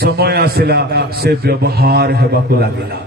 ସମୟ ଆସିଲା ସେ ବ୍ୟବହାର ହେବାକୁ ଲାଗିଲା।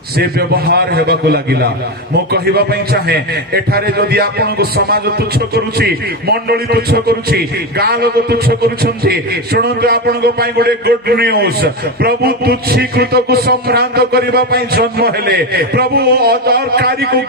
ସେ ବ୍ୟବହାର ହେବାକୁ ଲାଗିଲା। ମୁଁ କହିବା ପାଇଁ ଚାହେଁ, ଏଠାରେ ଯଦି ଆପଣଙ୍କୁ ସମାଜ ତୁଚ୍ଛ କରୁଛି, ମଣ୍ଡଳୀ ତୁଚ୍ଛ କରୁଛି, ଗାଁ ଲୋକ ତୁଚ୍ଛ କରୁଛନ୍ତି, ଶୁଣନ୍ତୁ ଆପଣଙ୍କ ପାଇଁ ଗୋଟେ ଗୁଡ ନ୍ୟୁଜ। ପ୍ରଭୁ ତୁଚ୍ଛୀକୃତକୁ ସମ୍ଭ୍ରାନ୍ତ କରିବା ପାଇଁ ଜନ୍ମ ହେଲେ, ପ୍ରଭୁ ଅଦରକାରୀକୁ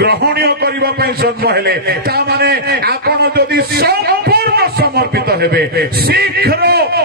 ଗ୍ରହଣୀୟ କରିବା ପାଇଁ ଜନ୍ମ ହେଲେ। ତା ମାନେ ଆପଣ ଯଦି ସମ୍ପୂର୍ଣ୍ଣ ସମର୍ପିତ ହେବେ, ଶୀଘ୍ର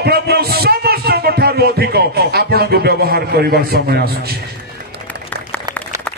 ପ୍ରଭୁ ସମସ୍ତଙ୍କ ଠାରୁ ଅଧିକ ଆପଣଙ୍କୁ ବ୍ୟବହାର କରିବାର ସମୟ ଆସୁଛି।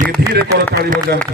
ଧୀରେ କରତାଳି ବଜାନ୍ତୁ।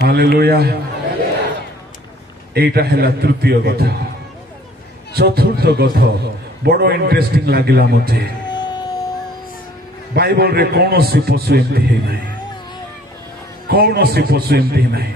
ହାଲେଲୁୟା। এইটা ହେଲା ତୃତୀୟ କଥା। ଚତୁର୍ଥ କଥା ବଡ଼ ଇଣ୍ଟରେଷ୍ଟିଂ ଲାଗିଲା ମୋତେ। ବାଇବଲରେ କୌଣସି ପଶୁ ଏମିତି ହେଇନାହିଁ, କୌଣସି ପଶୁ ଏମିତି ନାହିଁ।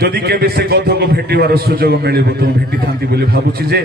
ଯଦି କେବେ ସେ ଗଧକୁ ଭେଟିବାର ସୁଯୋଗ ମିଳିବ ତ ମୁଁ ଭେଟିଥାନ୍ତି ବୋଲି ଭାବୁଛି ଯେ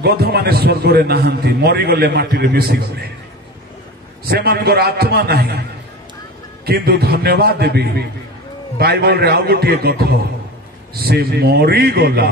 गध माने स्वर्ग नहांती मरीगले माटी मिशीगले से आत्मा नहीं किंतु धन्यवाद देवी बाइबल रे आउ गोटे गध से मरीगला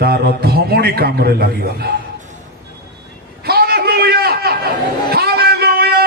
तार धमणी काम रे लागिगला हालेलुया हालेलुया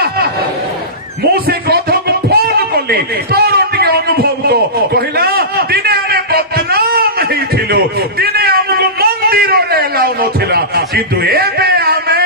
मु से गध को फोन कली तोर टिके अनुभव को कहिला दिने आमे बदनाम हेथिलो दिने हमको मंदिर रे लाउ नथिला किंतु एबे आमे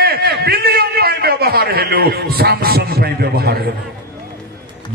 बिलियन पई व्यवहार हेलु सामसन पई व्यवहार हेलु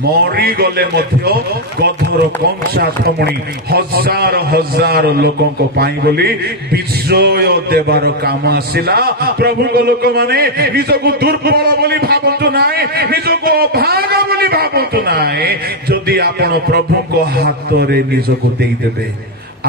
मरी गले मध्य गधर कंचा थमणी हजार हजार लोकों पाई बोली विजय देवार काम आसिला प्रभु को लोक माने निजको दुर्बल बोली भावंतु नाई निजको अभागा बोली भावंतु नाई जदि आपण प्रभु को हाथ रे निजको देई देबे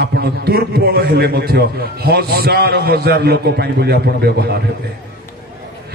आपण दुर्बल हेले मध्य हजार हजार लोक पाई बोली आपण व्यवहार हेबे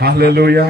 हालेलुया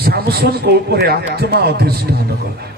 सामसन को ऊपर आत्मा अधिष्ठान कला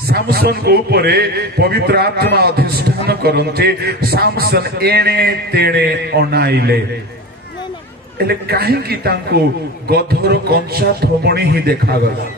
सामसन को ऊपर पवित्र आत्मा अधिष्ठान करते सामसन एणे तेणे अनाइले एले काहेकि तांको गधर कंचा थमणी ही देखा गला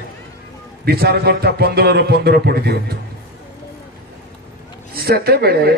विचारकर्ता 15 पढ़ी दियंतु सेते बेले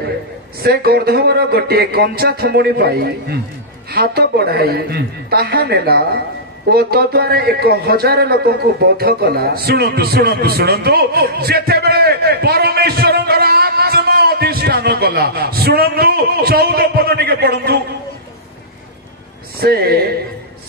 से गर्धवर गोटे कंचा थमणी पाई हाथ बढ़ाई ताहा नेला ओ तद्वारा 1000 लोक को बोध कला सुनंतु सुनंतु सुनंतु जेते बेले परमेश्वर आत्मा अधिष्ठान कला सुनंतु 14 पद टिके पढंतु से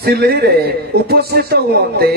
सिल्ही रे उपस्थित हुअन्ते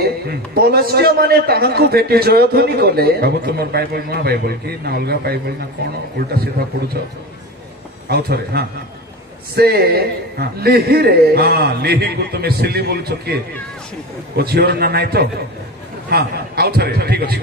पलस्टिय माने ताहांकु भेटी जयध्वनि कले बाबू तुमर बाइबल ना बाइबल की ना अलगा बाइबल ना कोन उल्टा सीधा पढुछ आउ थरे हां से लिहि रे हां लिहि को तुमे सिली बोलछ के ओ झियोर ना नाइ तो हां आउ थरे ठीक अछि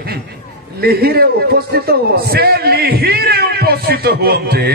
लिहि रे उपस्थित हुअ से लिहि रे उपस्थित हुअन्ते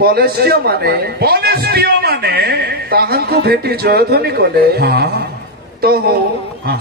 पलस्टिय माने ताहांकु भेटी जयध्वनि कले हां तो हो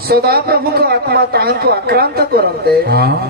सदा प्रभु को आत्मा ताहांकु आक्रांत करन्ते हां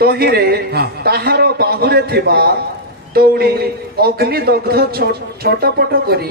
तोहि रे ताहारो बाहुरे थिबा दौड़ी अग्नि दग्ध छटपट करी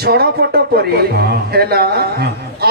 छड़पट परी हेला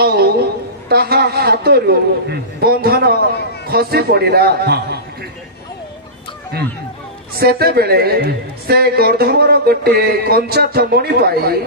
आउ ताहा हाथरू बंधन खसी पड़िला सेते बेले से गर्धवर गोटे कंचा थमणी पाई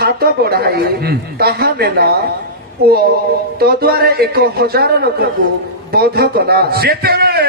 हाथ बढ़ाई ताहा नेला ओ तद्वारा 1000 लोक को बोध कला जेते बेले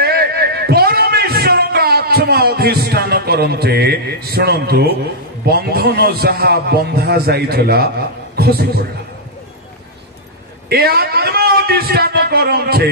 परमेश्वर आत्मा अधिष्ठान करते शुणु बंधन जहा बंधा जाइथिला खसी पड़ा ए आत्मा अधिष्ठान करते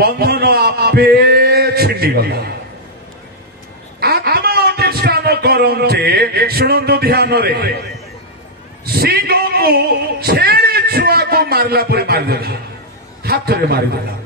बंधन आपे छिंडी गला आत्मा अधिष्ठान करते शुणु ध्यान रे सिंह को छेड़ी छुआ को मारला पर मार देला हाथ रे मार देला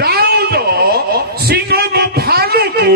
दाऊद सिंह को भालू को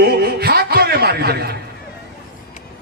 हाथ रे मारी देला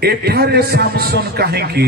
एठारे सामसन काहेकि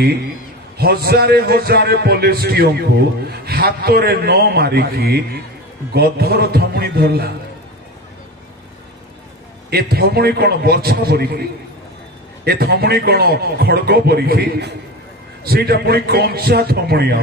हजारे हजारे पलिस्टियों को हाथ रे न मारिकी गधर थमणी धरला ए थमणी कौन बर्छा परीकी ए थमणी कौन खड़ग परीकी सेटा पुणी कंचा थमणी आ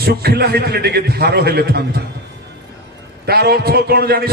सुखिला हेतले टिके धार हेले थांता तार अर्थ कौन जानी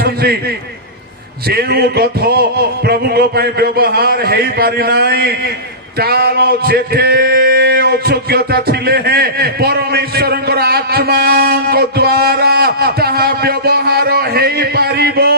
जेनु गध प्रभु व्यवहार है पारि नाई तार जेते अयोग्यता थिले हैं परमेश्वर आत्मा द्वारा ताहा व्यवहार है पारिबो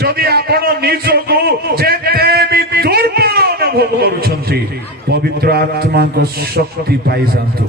जदि आपण निजको जेते भी दुर्बल अनुभव करूछंती पवित्र आत्मा को शक्ति पाई जांतु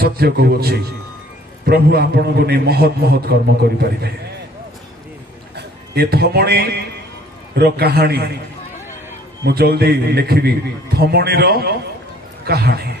सत्य कहूछि प्रभु आपण को नहीं महत महत कर्म करि परिबे ए थमणी रो कहानी मु जल्दी लिखिबी थमणी रो कहानी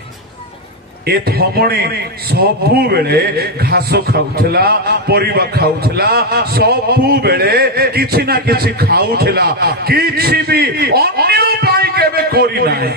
ए थमणी सबु बेले घास खाउथला परिबा खाउथला सबु बेले किछि ना किछि खाउथला किछि भी अन्य पाई केबे करि नाही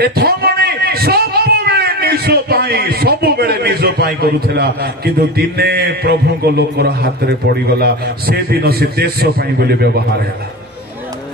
ए थमणी सबु बेले निज पाई सबु बेले निज पाई करूथला किंतु दिने प्रभु को लोकर हाथ रे पड़ी गला से दिन से देश पाई बोले व्यवहार हैला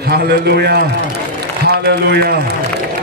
हालेलुया हालेलुया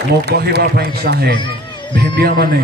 मो कहवा चाहे भेंडिया माने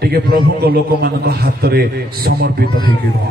टिके प्रभु को लोक मान हाथ में समर्पित हो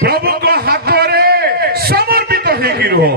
प्रभु को हाथ में समर्पित हो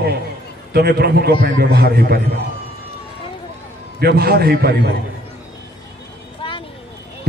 तुम्हें प्रभु को व्यवहार हो पार व्यवहार हो पार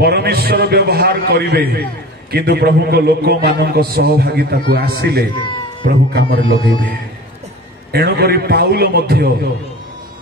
परमेश्वर व्यवहार करिवे किंतु प्रभु को लोक मान सहभागिता को आसिले प्रभु काम लगे एणुक पाउल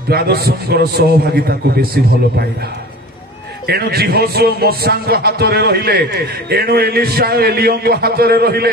द्वादशंकर सहभागिता को बेसी भल पाइला एणु जिहोशुआ मोसा हाथ में रहिले एणु एलिशा एलियों हाथ में रहिले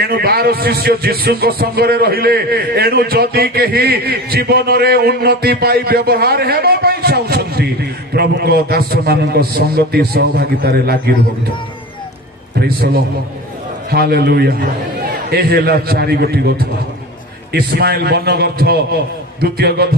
एणु 12 शिष्य जीशु संगरे रहिले एणु जदि कही जीवन रे उन्नति पाई व्यवहार हेबा पाई चाहुछंती प्रभु को दास मान संगति सहभागिता रे लागि रहंतु प्रेज द लॉर्ड हालेलुया ए हेला चारि गोटी गथ इस्माइल बनगथ द्वितीय गथ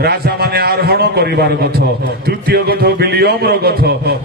राजा माने आरोहण करिवार गथ तृतीय गथ विलियम गथ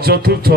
चतुर्थ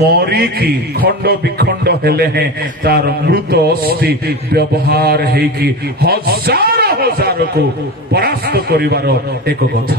मरिकी खंड विखंड हेले हैं तार मृत अस्थि व्यवहार हेकी हजार हजार को परास्त करिवार एक गथ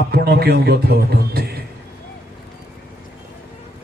आपण केउ गथ अटंती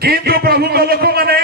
किंतु प्रभु को लोक माने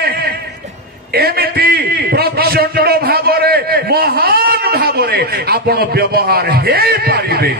एमिति प्रचंड भावरे महान भावरे आपण व्यवहार हे पारिबे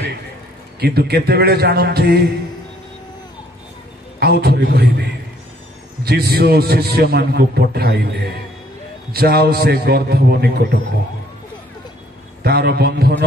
किंतु केते बेले जानंती आउ थोड़ी कहिबे जीसु शिष्य मान को पठाइले जाओ से गर्धव निकट को तार बंधन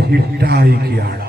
फिटाई कि आण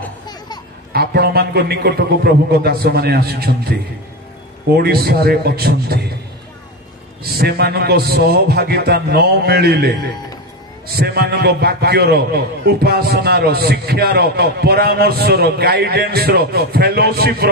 आपण मान को निकट को प्रभु को दास माने आसिछंती ओडिसा रे अछंती सेमानको सहभागिता न मिलिले सेमानको वाक्यर उपासनार शिक्षार परामर्शर गाइडेंसर फेलोशिप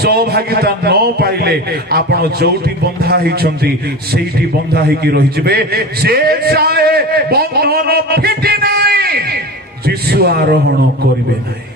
सहभागिता न पाइले आपण जोठी बंधा हिचंती सेठी बंधा हिकी रहि जिवे जे चाहे बंधन फिटी नाही जीशु आरोहण करिवे नाही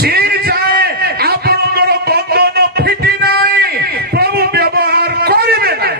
जे चाहे आपनकर बंधन फिटी नाही प्रभु व्यवहार करिवे नाही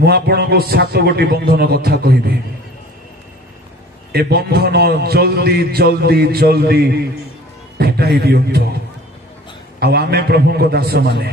मु आपनको 7 गोटी बंधन कथा कहिबे ए बंधन जल्दी जल्दी जल्दी फिटाई दियंतो आ आमे प्रभु को दास माने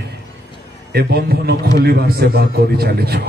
ए बंधन खोलिबा सेवा करि चलिछो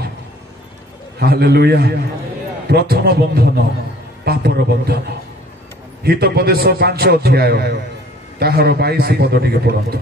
हालेलुया प्रथम बंधन पापर बंधन हितोपदेश 5 अध्याय ताहार 22 पद टिके पढंतु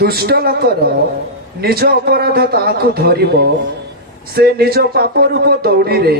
दुष्ट लोकर निज अपराध ताहाकु धरिब से निज पाप रूप दौड़ी रे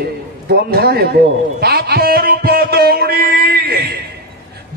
बंधा हेबो पाप रूप दौड़ी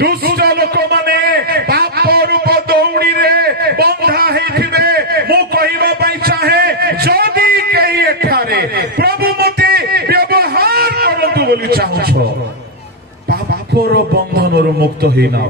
दुष्ट लोक माने पाप रूप दौड़ी रे बंधा हेथिबे मु कहिबा पई चाहे जदी केही एठारे प्रभु मते व्यवहार करंतु बोली चाहूछो पापर बंधन रो मुक्त हेना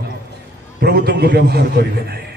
प्रभु तुमको व्यवहार करिवे नाही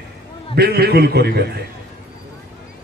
बिल्कुल करिवे नाही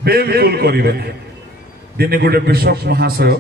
बिल्कुल करिवे नाही दिने गोटे बिशप महाशय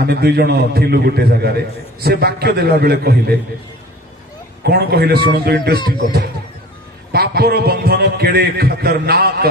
आमे दुई जण थिलु गोटे जगह रे से वाक्य देला बेले कहिले कोन कहिले सुनंतु इंटरेस्टिंग कथा पापर बंधन केड़े खतरनाक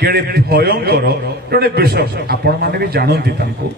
केड़े भयंकर जड़े बिशप आपण माने भी जानती तांको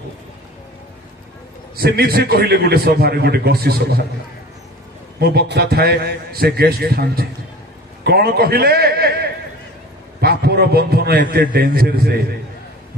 से निजे कहिले गोटे सभा रे गोटे गसी सभा मो वक्ता थाए से गेस्ट थांते कौन कहिले पापर बंधन एते डेंजर से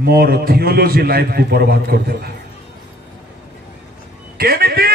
मोर थियोलॉजी लाइफ को बर्बाद कर देला केमिति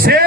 से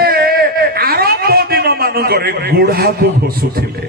आरंभ दिन मानकरे गुड़ा को घोषुथिले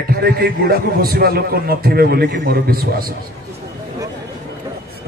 एठारे के गुड़ा को घोषिबा लोक नथिबे बोली कि मोर विश्वास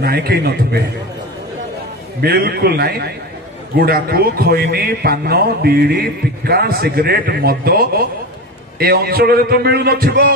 नाइ के नथिबे बिल्कुल नाइ गुड़ा को खैनी पान बीड़ी पिका सिगरेट मद ए अंचल रे तो मिलु नथिबो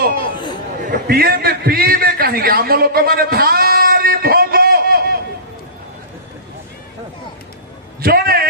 पीबे कहीं आम लोक माने भारी भोग जने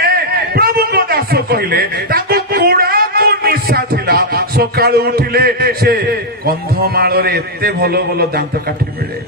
प्रभु को दास कहले ताको गुड़ा को निशा थिला सकाळ उठिले से कंधमाळ रे एते भलो भलो दांत काठी मिले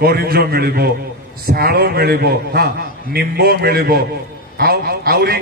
करिंज मिलिबो शाळ मिलिबो हां निंबो मिलिबो आउरी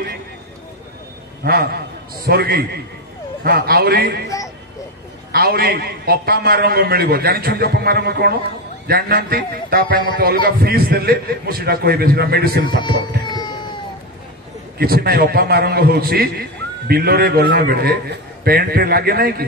हां स्वर्गी हां आउरी आउरी अपामा रंग मिलिबो जानिछन्ती अपामा रंग कोन जाननांती ता पय मते अलगा फीस देले मु सेटा कहबे सेटा मेडिसिन पाठ किछि नै अपामा रंग होछि बिलोरे गला बेले पेंट रे लागे नै कि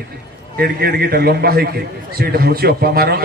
एडगे लंबा है कि सेटा होछि अपामा रंग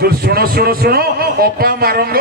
जो सुनो सुनो सुनो अपामा रंग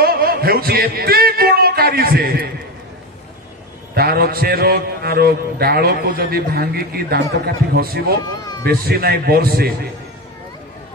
हेउछि एते गुणकारी से तार चेर तार डाल को जदि भांगी की दांत काटी घसीबो बेसी नाई वर्षे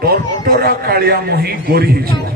टर्टरा कालिया मोही गोरी हिजिबो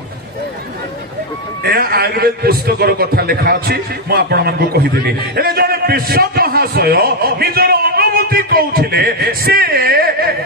ए आयुर्वेद पुस्तक कथा लिखा अछि मु आपण मन को कहि देली एले जने विश्व महाशय निजर अनुभूति कहउथिले से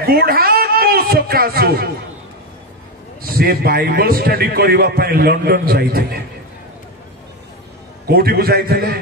गुढ़ा को सकासु से बाइबल स्टडी करिवा पय लंडन जाइथिले कोठी को जाइथिले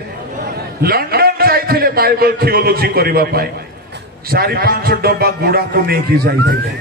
लंडन जाइथिले बाइबल थियोलॉजी करिवा पय 4-5 डब्बा गुड़ा को लेके जाइथिले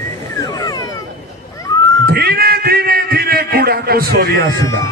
धीरे धीरे धीरे गुड़ा को सरी आसिला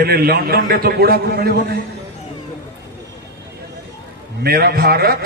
एले लंडन रे तो गुड़ा को मिलिबो नहीं मेरा भारत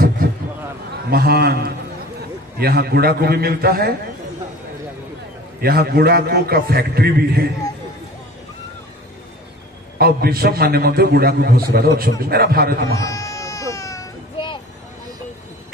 महान यहाँ गुड़ा को भी मिलता है यहाँ गुड़ाको का फैक्ट्री भी है और बिशप माने मध्य गुड़ाको घोषवार अच्छा मेरा भारत महान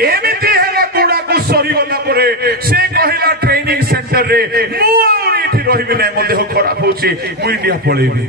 एमिति हैला गुड़ाको सरी गला परे से कहिला ट्रेनिंग सेंटर रे मु आउरी रहिबि नै मो देह खराब होची मु इंडिया पळेबी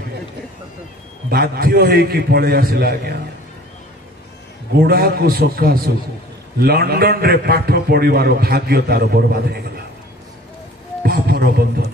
बाध्य है कि पळे आसिला आज्ञा गुड़ाको सकासु लंडन रे पाठ पढ़िवार भाग्य तार बर्बाद हो गला पापर बंधन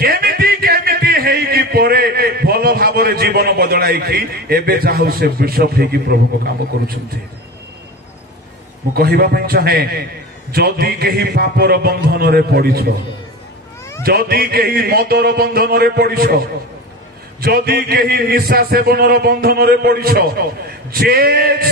केमिति केमिति हेई कि परे भलो भाबरे जीवन बदलाई कि एबे चाहू से बिशप हे कि प्रभु को काम करूछन्ते मु कहिबा पई चाहे जदी केही पापर बंधन रे पड़िछ जदी केही मदर बंधन रे पड़िछ जदी केही निशा सेवनर बंधन रे पड़िछ जे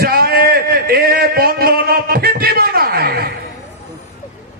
जाए ए बंधन फिटिबो नाय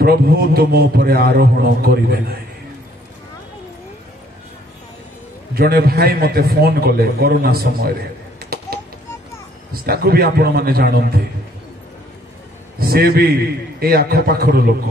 प्रभु तुम ऊपर आरोहण करिबे नाय जने भाई मते फोन कले कोरोना समय रे ताकू भी आपण माने जानंती से भी ए आखो पाखर लोक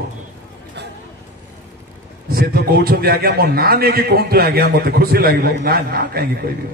से तो कहउछन्ती आज्ञा मो ना ने कि कोहंतु आज्ञा मते खुशी लागिलो ना ना काहे कि कहबी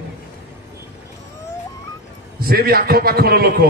से भी आखो पाखर लोक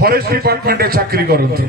फॉरेस्ट डिपार्टमेंट रे चाकरी करंती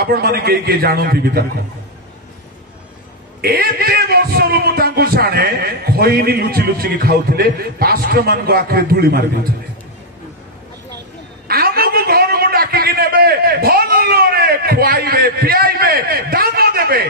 आपण माने के जानंती भी ताको एते वर्षरु मु तांको जाने खइनी लुचि लुचि की खाउथिले पास्टर मान को आखरे धूली मार दिउथिले आमको घर को डाकी कि नेबे भलो रे खुआइबे पियाइबे दान देबे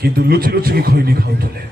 किंतु लुचि लुचि की खइनी खाउथिले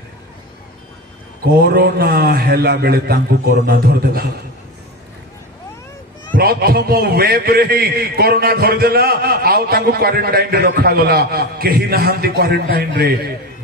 कोरोना हेला बेले तांको कोरोना धर देला प्रथम वेब रे ही कोरोना धर देला आउ तांको क्वारंटाइन रे रखा गला केही नहांती क्वारंटाइन रे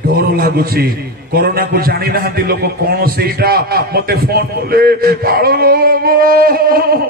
डर लागुची कोरोना को जानी नहांती लोक कोन सेटा मते फोन बोले काळो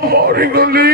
मरि गली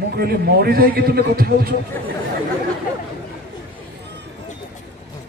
मु कहले मरि जाई कि तुमे कथा होछो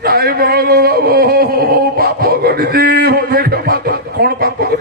नाइ बाबू पाप करि दी हो क्षमा कर कोन पाप कर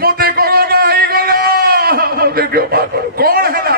मते कोरोना आइ गला मते क्षमा कर कोन हैला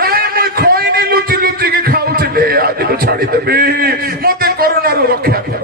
नाइ मु खोइनी लुचि लुचि के खाउछले आज तो छाड़ी देबी मते कोरोना रो रक्षा कर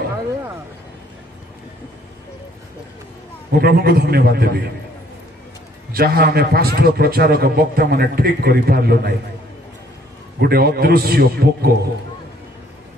वो प्रभु को धन्यवाद देबी जहां हमें पास्टर प्रचारक वक्ता माने ठीक करि पारलो नाही गुटे अदृश्य पोक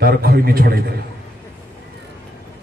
तार खइनी छड़ाई देला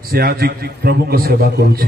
से आज प्रभु को सेवा करूछे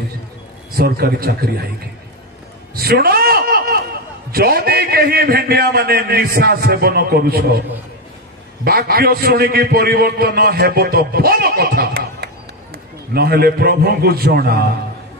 सरकारी चाकरी आईके सुनो जदि कहीं भेंडिया माने निशा सेवन करुछ वाक्य शुणिकी परिवर्तन हेबो तो भल कथा नहेले प्रभु को जना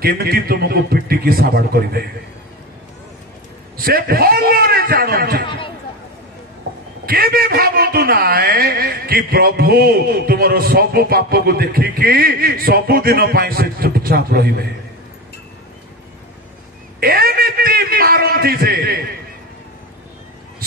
केमिति तुमको पिट्टी की साबाड़ करिवे से भलरे जानंती केबे भाबतु नाए कि प्रभु तुमरो सब पाप को देखिकी सब दिन पाई से चुपचाप रहिबे एमिति मारंती जे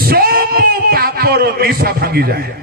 सब पापर निशा भांगी जाए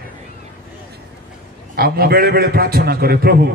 आ मु बेले बेले प्रार्थना करे प्रभु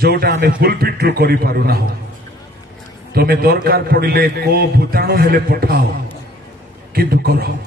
जोटा हमें पुलपिट रू करि पारु ना हो तुम्हें दरकार पड़िले को भूताणु हेले पठाओ किंतु करो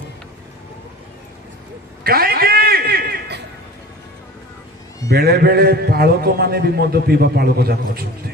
बेले बेले पालक माने भी मद पीवा पालक जाक अछंती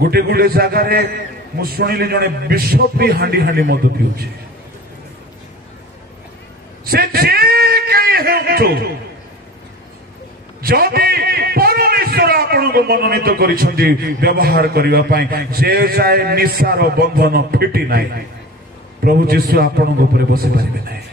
गोटे गोटे जगार मु शुणिली जड़े बिशप भी हांडी हांडी मद पिउछे से जे कहीं हेतु जदि परमेश्वर आपण को मनोनीत करिसंती व्यवहार करिवा पई जे जाय निसार बंधन फिटी नाही प्रभु जीशु आपण को ऊपर बसी पारिबे नाही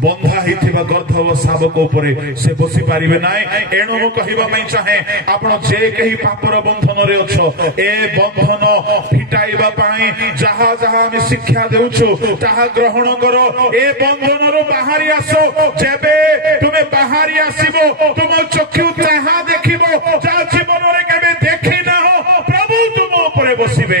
बंधा हिथिबा गर्धव शावक उपरे से बसी पारिबे नाही एणु मु कहिबा पई चाहे आपण जे कही पापर बंधन रे अछो ए बंधन फिटाइबा पई जहा जहा हम शिक्षा देउछु ताहा ग्रहण करो ए बंधन रो बाहरी आसो जेबे तुमे बाहरी आसीबो तुम चक्षु ताहा देखिबो जा जीवन रे केबे देखि ना हो प्रभु तुम उपरे बसिबे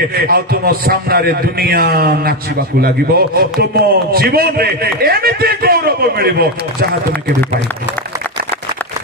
आ तुम सामना रे दुनिया नाचिबा को लागिबो तुम जीवन रे एमिति गौरव मिलिबो जहा तुम केबे पाइबो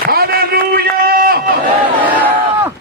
हालेलुया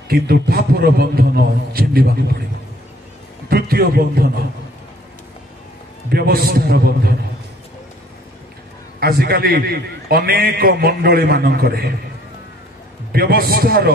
किंतु पापर बंधन छिंडिबा पड़िबो द्वितीय बंधन व्यवस्थार बंधन आजिकाली अनेक मंडली मानकरे व्यवस्थार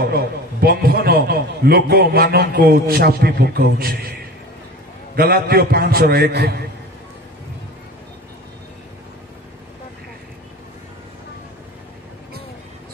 बंधन लोक माननको चापी पकाउछे गलातियो 5:1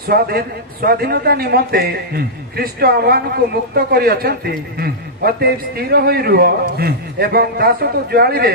स्वाधीनता निमंते ख्रीष्ट आह्वान को मुक्त करी अछंती अतएव स्थिर होई रुह एवं दासत्व ज्वाली रे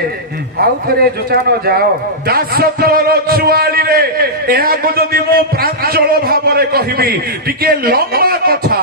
आउ थरे जोचान जाओ दासत्वर ज्वाली रे एहा को जदि मो प्रांचल भाबरे कहिबी टिके लंबा कथा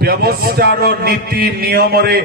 व्यवस्थार नीति नियम रे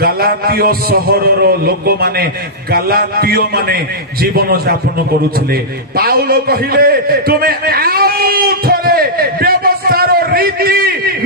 गलातियो सहरर लोक माने गलातियो माने जीवन यापन करुथिले पाउलो कहिले तुमे आउ थरे व्यवस्थार रीति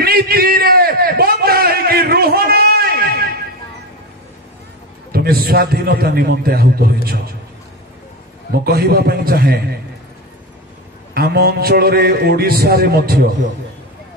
नीति रे बंधाई की रुह नाही तुमे स्वाधीनता निमंते आहुत होइछ मो कहिबा पई चाहे आम अंचल रे ओडिसा रे मध्य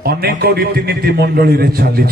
अनेक रीतिनीति मंडली रे चली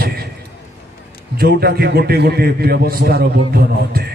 जोटा कि गोटे गोटे व्यवस्थार बंधन अटे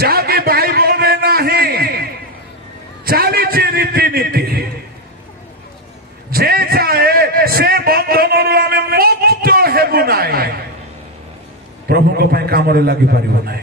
जाके बाइबल रे नहीं चली रीतिनीति जे चाहे से बंधन मुक्त हेबु नाई प्रभु को काम लगी पार ना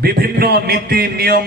विभिन्न नीति नियम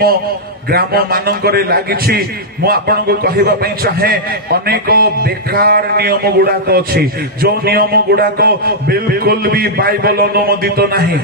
ग्राम मानकरे लागिछि मु आपन को कहिबा पई चाहे अनेक बेकार नियम गुडाक अछि जो नियम गुडाक बिल्कुल भी बाइबल अनुमोदित नाही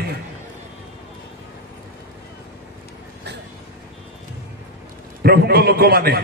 प्रभु को लोक माने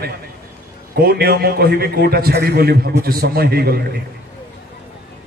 को नियम कहिबी कोटा छाड़ी बोली भाबुछि समय हे गलानी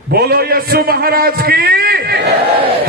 बोलो यीशु महाराज की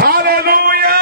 हालेलुया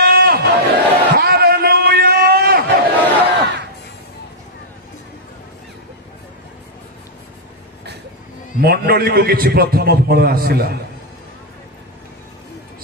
मंडली को किछि प्रथम फल आसिला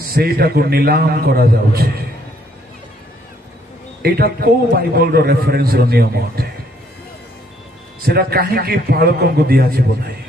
सेटा को नीलाम करा जाउछे एटा को बाइबल रो रेफरेंस रो नियम अटे सेटा काहे की पालकों को दिया छिबो नाही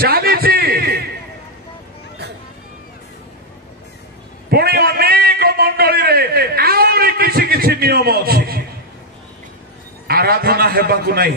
चालीछि पुणी अनेक मंडली रे आउरी किछि किछि नियम अछि आराधना हेबा को नाही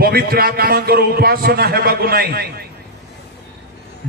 पवित्र आत्मा उपासना हेबाकु नहीं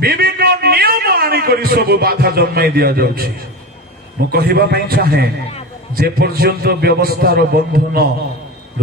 विभिन्न नियम आनी करी सब बाधा जन्माई दिया जाउछि मु कहिबा पई चाहे जे पर्यंत व्यवस्थार बंधन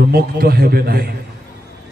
मुक्त हेबे नाही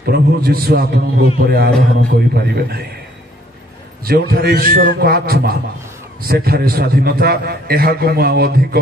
प्रभु जीशु आपन ऊपर आरोहण करि परिबे नाही जोठारे ईश्वर को आत्मा सेठारे स्वाधीनता एहा को मु अधिक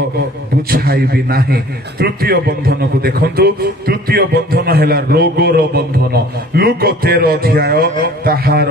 बुझाइबी नाही तृतीय बंधन को देखंतु तृतीय बंधन हैला रोगर बंधन लूक 13 अध्याय ताहार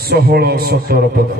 16-17 पद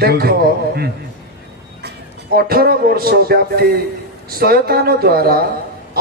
देखो 18 वर्ष व्याप्ति शयतान द्वारा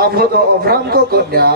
आबद्ध अब्राहम को कन्या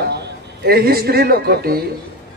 एही स्त्री लोकटी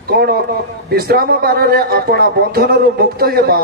कौन विश्राम बार रे अपना बंधन रु मुक्त हेबा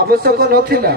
आवश्यक नथिला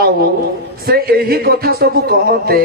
आउ से एही कथा सब कहते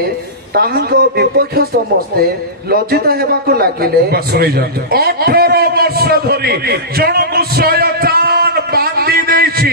ताहांको विपक्ष समस्ते लज्जित हेबा को लागिले 18 वर्ष धरी जणकु शयतान ବାନ୍ଧି ଦେଇଛି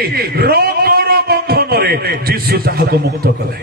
ରୋଗର ବନ୍ଧନରେ ଯୀଶୁ ତାହାକୁ ମୁକ୍ତ କଲେ।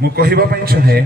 ମୁଁ କହିବା ପାଇଁ ଚାହେଁ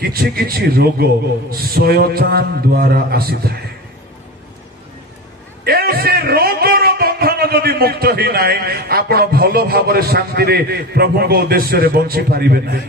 କିଛି କିଛି ରୋଗ ଶୟତାନ ଦ୍ୱାରା ଆସିଥାଏ। ଏଣୁ ସେ ରୋଗର ବନ୍ଧନ ଯଦି ମୁକ୍ତ ହେଇନାହିଁ ଆପଣ ଭଲ ଭାବରେ ଶାନ୍ତିରେ ପ୍ରଭୁଙ୍କ ଉଦ୍ଦେଶ୍ୟରେ ବଞ୍ଚି ପାରିବେ ନାହିଁ।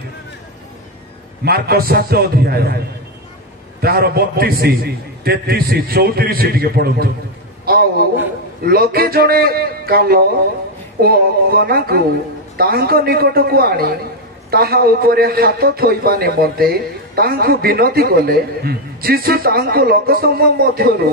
ମାର୍କ 7 ଅଧ୍ୟାୟ ତାହାର 32, 33, 34 ଟିକେ ପଢନ୍ତୁ। ଆଉ ଲୋକେ ଜଣେ କାଲ ଓ କନାକୁ ତାହାଙ୍କ ନିକଟକୁ ଆଣି ତାହା ଉପରେ ହାତ ଥୋଇବା ନିମନ୍ତେ ତାହାଙ୍କୁ ବିନତି କଲେ। ଯୀଶୁ ତାହାଙ୍କୁ ଲୋକ ସମୂହ ମଧ୍ୟରୁ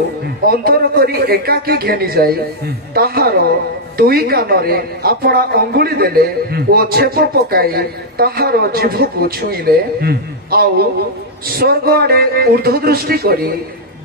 ଅନ୍ତର କରି ଏକାକୀ ଘେନି ଯାଇ ତାହାର 2 କାନରେ ଆପଣା ଅଙ୍ଗୁଳି ଦେଲେ ଓ ଛେପ ପକାଇ ତାହାର ଜିଭକୁ ଛୁଇଁଲେ। ଆଉ ସ୍ୱର୍ଗ ଆଡେ ଉର୍ଦ୍ଧ୍ୱ ଦୃଷ୍ଟି କରି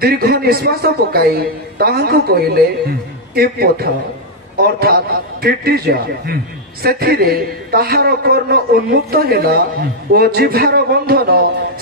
ଦୀର୍ଘ ନିଶ୍ୱାସ ପକାଇ ତାହାଙ୍କୁ କହିଲେ, ଇପଥା ଅର୍ଥାତ୍ ଫିଟିଯା। ସେଥିରେ ତାହାର କର୍ଣ୍ଣ ଉନ୍ମୁକ୍ତ ହେଲା ଓ ଜିଭାର ବନ୍ଧନ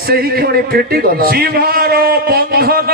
ସେହି କ୍ଷଣି ଫିଟିଗଲା। ଜିଭାର ବନ୍ଧନ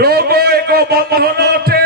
ରୋଗ ଏକ ବନ୍ଧନ ଅଟେ।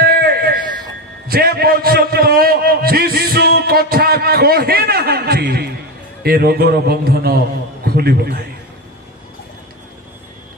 ଯେ ପର୍ଯ୍ୟନ୍ତ ଯୀଶୁ କଥା କହି ନାହାନ୍ତି ଏ ରୋଗର ବନ୍ଧନ ଖୋଲିବ ନାହିଁ।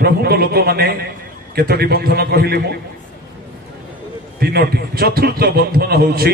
ପ୍ରଭୁଙ୍କ ଲୋକମାନେ କେତୋଟି ବନ୍ଧନ କହିଲି ମୁଁ? 3ଟି। ଚତୁର୍ଥ ବନ୍ଧନ ହଉଛି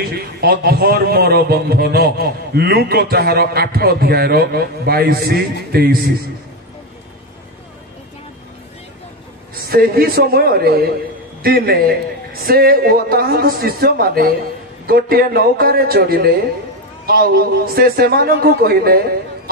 ଅଧର୍ମର ବନ୍ଧନ। ଲୁକ ତାହାର 8 ଅଧ୍ୟାୟର 22, 23। ସେହି ସମୟରେ ଦିନେ ସେ ଓ ତାହାଙ୍କ ଶିଷ୍ୟମାନେ ଗୋଟିଏ ନୌକାରେ ଚଢ଼ିଲେ। ଆଉ ସେ ସେମାନଙ୍କୁ କହିଲେ,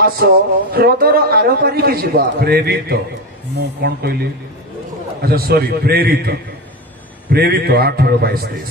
ଆସ ହ୍ରଦର ଆରପାରିକି ଯିବା। ପ୍ରେରିତ, ମୁଁ କଣ କହିଲି? ଆଚ୍ଛା ସରି, ପ୍ରେରିତ 8ର 22, 23।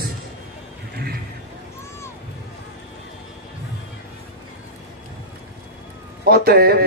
ଅତଏବ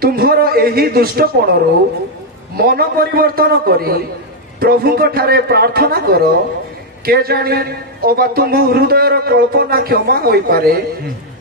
ତୁମ୍ଭର ଏହି ଦୁଷ୍ଟପଣରୁ ମନ ପରିବର୍ତ୍ତନ କରି ପ୍ରଭୁଙ୍କ ଠାରେ ପ୍ରାର୍ଥନା କର। କେଜାଣି ଅବା ତୁମ ହୃଦୟର କଳ୍ପନା କ୍ଷମା ହୋଇପାରେ।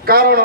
କାରଣ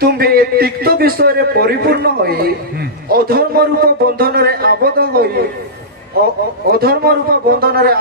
ତୁମ୍ଭେ ତିକ୍ତ ବିଷୟରେ ପରିପୂର୍ଣ୍ଣ ହୋଇ ଅଧର୍ମ ରୂପ ବନ୍ଧନରେ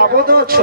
ଆବଦ୍ଧ ଅଛ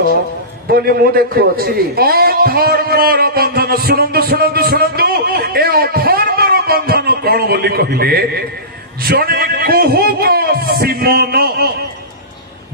ବୋଲି ମୁଁ ଦେଖୁଅଛି। ଅଧର୍ମର ବନ୍ଧନ, ଶୁଣନ୍ତୁ ଶୁଣନ୍ତୁ ଶୁଣନ୍ତୁ, ଏ ଅଧର୍ମର ବନ୍ଧନ କଣ ବୋଲି କହିଲେ? ଜଣେ କୁହୁକ ସିମନ,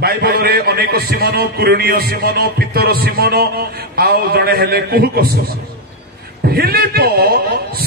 ବାଇବଲରେ ଅନେକ ସିମନ, କୁରଣୀୟ ସିମନ, ପିତର ସିମନ, ଆଉ ଜଣେ ହେଲେ କୁହୁକ ସିମନ। ଫିଲିପ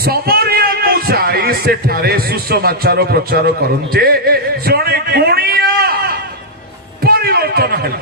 ସମରିୟାକୁ ଯାଇ ସେଠାରେ ସୁସମାଚାର ପ୍ରଚାର କରନ୍ତେ ଜଣେ ଗୁଣିଆ ପରିବର୍ତ୍ତନ ହେଲା।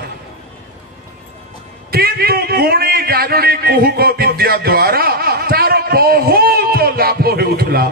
କିନ୍ତୁ ଗୁଣି ଗାରୁଡି କୁହୁକ ବିଦ୍ୟା ଦ୍ୱାରା ତାର ବହୁତ ଲାଭ ହେଉଥିଲା।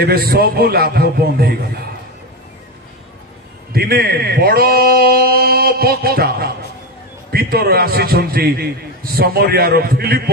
ଏବେ ସବୁ ଲାଭ ବନ୍ଦ ହେଇଗଲା। ଦିନେ ବଡ ବକ୍ତା ପିତର ଆସିଛନ୍ତି ସମରିୟାର ଫିଲିପ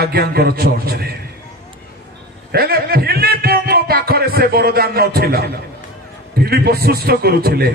ଆଜ୍ଞାଙ୍କର ଚର୍ଚ୍ଚରେ। ହେଲେ ଫିଲିପଙ୍କ ପାଖରେ ସେ ବରଦାନ ନଥିଲା। ଫିଲିପ ସୁସ୍ଥ କରୁଥିଲେ,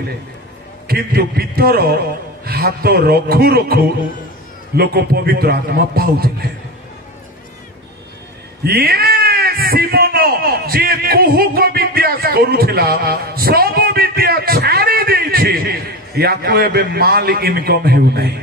କିନ୍ତୁ ପିତର ହାତ ରଖୁ ରଖୁ ଲୋକ ପବିତ୍ର ଆତ୍ମା ପାଉଥିଲେ। ଇଏ ସିମନ ଯିଏ କୁହୁକ ବିଦ୍ୟା କରୁଥିଲା, ସବୁ ବିଦ୍ୟା ଛାଡ଼ି ଦେଇଛି। ୟାକୁ ଏବେ ମାଲ ଇନକମ ହେଉନାହିଁ।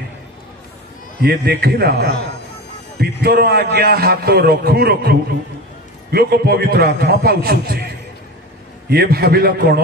ଇଏ ଦେଖିଲା ପିତର ଆଜ୍ଞା ହାତ ରଖୁ ରଖୁ ଲୋକ ପବିତ୍ର ଆତ୍ମା ପାଉଛନ୍ତି। ଇଏ ଭାବିଲା କଣ?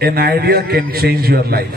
An idea can change your life.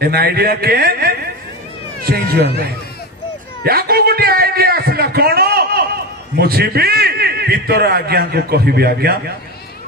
An idea can change your life. याको गोटे आइडिया आसला कौन? मुझे भी पितर आज्ञा को कहिबी, आज्ञा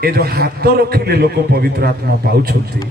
ए जो हाथ रखिले लोक पवित्र आत्मा पाउछंती,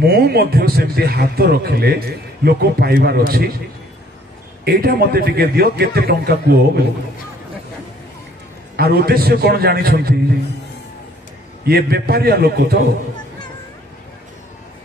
मु मध्य सेमती हाथ रखिले लोक पाइबार अछि। एटा मते टिके दियो, केते टंका कुओ बोले। आर उद्देश्य कौन जानी छंती? ये बेपारिया लोक तो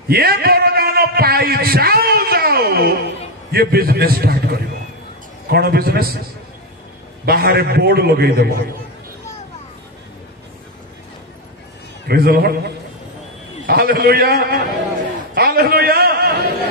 ये वरदान पाई जाओ जाओ ये बिजनेस स्टार्ट करिबो। कौन बिजनेस? बाहर बोर्ड लगे देव। Praise the Lord, hallelujah hallelujah.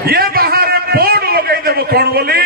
ये बाहर बोर्ड लगे देव कौन बोली?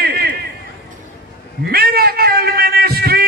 मिरेकल मिनिस्ट्री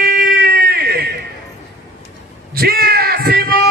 जी आसीबो,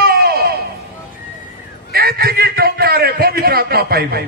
एतिकी टंकारे पवित्र आत्मा पाइबो।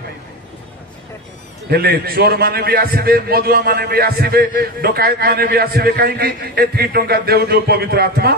हेले चोर माने भी आसबे मदुआ माने भी आसबे डकायत माने भी आसबे कहीं एति टंका देव देव पवित्र आत्मा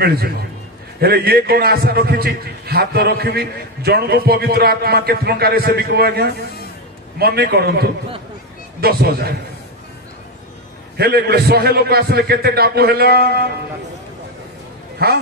मिल जाए हेले ये कौन आशा रखी हाथ रखी जन को पवित्र आत्मा के टंकार से बिकब आज्ञा मन करतु 10,000 हेले गोटे 100 लोक आसले केते डाकू है हाँ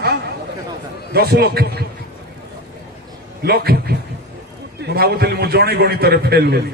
10 लक्ष भावुली मु जड़े गणित फेल बोली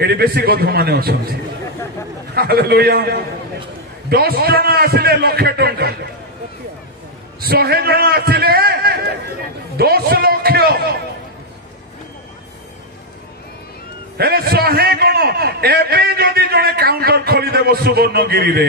ये बेसी गध मान अच्छा 10 जन आसिले 1,00,000 टंका 100 जन आसिले 10 लक्ष हेले 100 कौन एबे जदि जड़े काउंटर खोलीदेव सुवर्णगिरी रे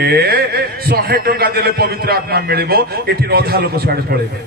100 टंका देले पवित्र आत्मा मिलिबो एठी अधा लोक साड़े पड़ेबे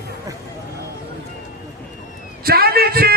चालीछि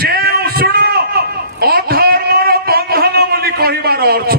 जे सुनो अधर्मर बंधन बोली कहिबार अर्थ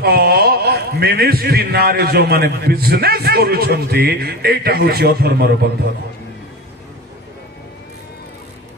मिनिस्ट्री नारे जो माने बिजनेस करूछंती एटा होची अधर्मर बंधन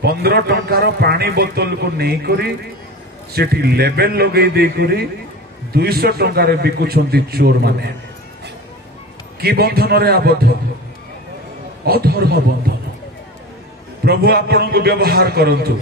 15 टंकार पानी बोतल को नहीं करी सेठी लेबल लगे दे करी 200 टंकार बिकुछंती चोर माने की बंधन रे आबद्ध अधर्म बंधन प्रभु आपण को व्यवहार करंतु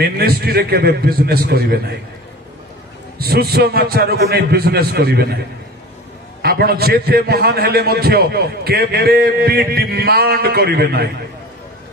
मिनिस्ट्री रे केबे बिजनेस करिवे नाही सुसमाचार को नहीं बिजनेस करिवे नाही आपण जेते महान हेले मध्य केबे भी डिमांड करिवे नाही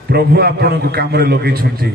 प्रभु आपण को काम रे लगै छंती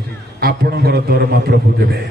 आपणकर दरमा प्रभु देबे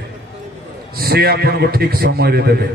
से आपण को ठीक समय रे देबे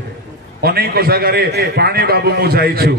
अनेक जगह रे पानी बाबू मु जाइछु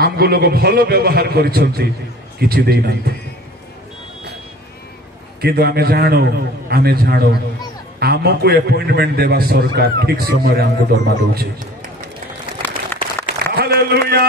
हमको लोग भलो व्यवहार करिसंती किछि देई नांती किंतु आमे जानो आमको अपॉइंटमेंट देवा सरकार ठीक समय हमको दरमा दउछि हालेलुया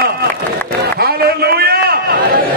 हालेलुया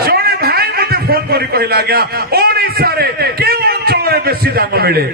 जोने भाई मते फोन करी कहला गया ओडिसा रे के अंचल रे बेसी दान मिले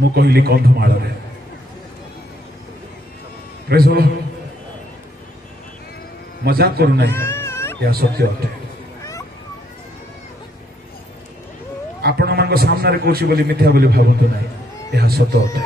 मु कहली कंधमाल रे प्रेज लो मजाक करू नहीं या सत्य अटे आपण मान सामने रे कहूँ बोली मिथ्या बोली भावतु ना यह सत अटे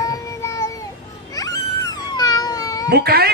मु कहीं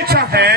इच्छा है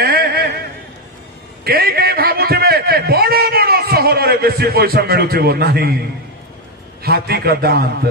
कई भावुवे बड़ बड़ सहर रे बेसी पैसा मिलुथिबो नहीं हाथी का दांत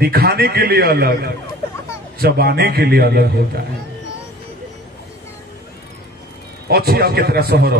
दिखाने के लिए अलग चबाने के लिए अलग होता है अच्छी आ केतरा सहर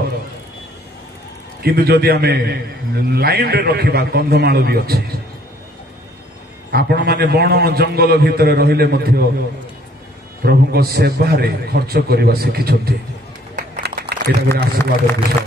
किंतु जदि आमे लाइन रे रखिबा कंधमाल भी अच्छी आपण माने बण जंगल भितर रहिले मध्य प्रभु को सेवा रे खर्च करवा शिखिछंती एटा गोटे आशीर्वाद विषय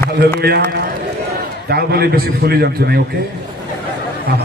हालेलुया ता बोली बेसी फुली जानते नहीं ओके हां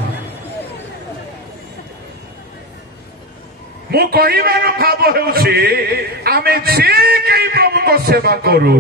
मु कहिबार भाव हेउछि आमे जे कई प्रभु को सेवा करू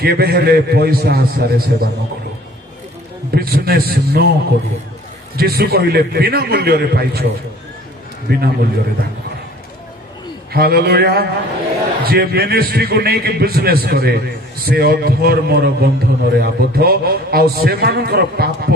केबे हेले पैसा आसारे सेवा न करू बिजनेस न करू यीशु कहिले बिना मूल्य रे पाइछो बिना मूल्य रे दान कर हालेलुया जे मिनिस्ट्री को नहीं कि बिजनेस करे से अधर्मर बंधन रे आबद्ध आ से मानकर पाप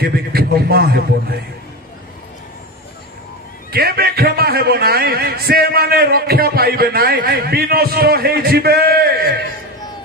केबे क्षमा हेबो नाही केबे क्षमा हेबो नाही से माने रक्षा पाइबे नाही विनष्ट हे जिबे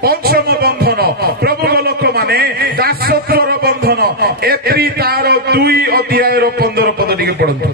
पंचम बंधन प्रभु लोक माने दासत्वर बंधन एप्री तार 2 अध्याय 15 पद टिके पढंतु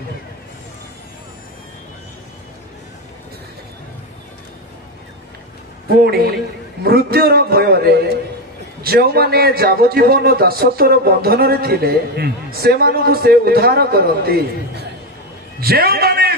पुणी मृत्युर भय जो माने जावजीवन दासत्वर बंधन रे थिले से मानकु से उद्धार करती जो माने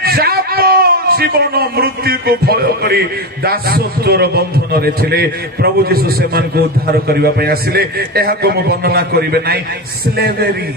जीवन मृत्यु को भय करी दासत्वर बंधन रे थिले प्रभु यीशु से मान को उद्धार करबा पय आसिले एहा को म वर्णना करिवे नाही slavery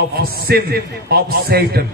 of sin of Satan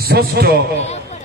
षष्ठ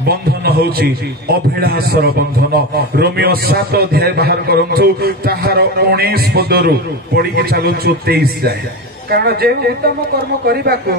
बंधन होची अभिलाषर बंधन रोमियो 7 अध्याय बाहर करंतु ताहार 19 पदरु पढी के चालू 23 जाय कारण जे उत्तम कर्म करिबा को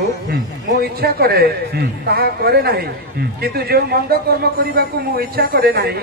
मो इच्छा करे ताहा करे नाही किंतु जे मंद कर्म करिबा को मो इच्छा करे नाही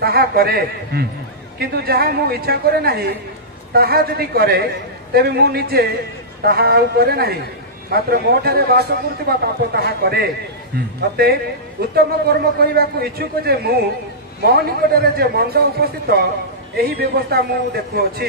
ताहा करे किंतु जहा मो इच्छा करे नाही ताहा यदि करे तबे मो निजे ताहा आउ करे नाही ମାତ୍ର ମୋ ଠାରେ ବାସ କରୁଥିବା ପାପ ତାହା କରେ। ଅତଏବ ଉତ୍ତମ କର୍ମ କରିବାକୁ ଇଚ୍ଛୁକ ଯେ ମୁଁ ମୋ ନିକଟରେ ଯେ ମନ୍ଦ ଉପସ୍ଥିତ ଏହି ବ୍ୟବସ୍ଥା ମୁଁ ଦେଖୁଅଛି।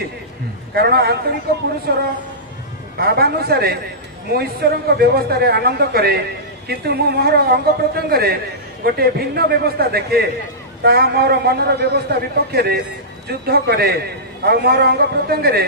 କାରଣ ଆନ୍ତରିକ ପୁରୁଷର ଭାବାନୁସାରେ ମୁଁ ଈଶ୍ୱରଙ୍କ ବ୍ୟବସ୍ଥାରେ ଆନନ୍ଦ କରେ, କିନ୍ତୁ ମୁଁ ମୋର ଅଙ୍ଗ ପ୍ରତ୍ୟଙ୍ଗରେ ଗୋଟିଏ ଭିନ୍ନ ବ୍ୟବସ୍ଥା ଦେଖେ। ତାହା ମୋର ମନର ବ୍ୟବସ୍ଥା ବିପକ୍ଷରେ ଯୁଦ୍ଧ କରେ, ଆଉ ମୋର ଅଙ୍ଗ ପ୍ରତ୍ୟଙ୍ଗରେ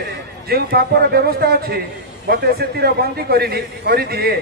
ଯେଉଁ ପାପର ବ୍ୟବସ୍ଥା ଅଛି ମତେ ସେଥିର ବନ୍ଦୀ କରିଦିଏ।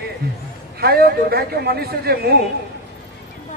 ହାୟ ଦୁର୍ଭାଗ୍ୟ ମନୁଷ୍ୟ ଯେ ମୁଁ,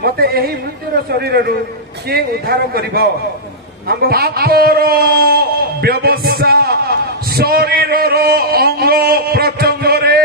ମତେ ଏହି ମୃତ୍ୟୁର ଶରୀରରୁ କିଏ ଉଦ୍ଧାର କରିବ? ପାପର ବ୍ୟବସ୍ଥା ଶରୀରର ଅଙ୍ଗ ପ୍ରତ୍ୟଙ୍ଗରେ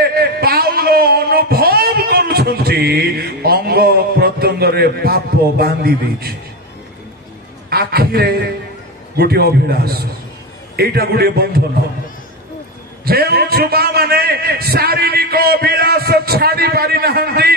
ପାଉଲ ଅନୁଭବ କରୁଛନ୍ତି। ଅଙ୍ଗ ପ୍ରତ୍ୟଙ୍ଗରେ ପାପ ବାନ୍ଧି ଦେଇଛି। ଆଖିରେ ଗୋଟିଏ ଅଭିଳାଷ, ଏଇଟା ଗୋଟିଏ ବନ୍ଧନ। ଯେଉଁ ଯୁବାମାନେ ଶାରୀରିକ ଅଭିଳାଷ ଛାଡି ପାରିନାହାନ୍ତି,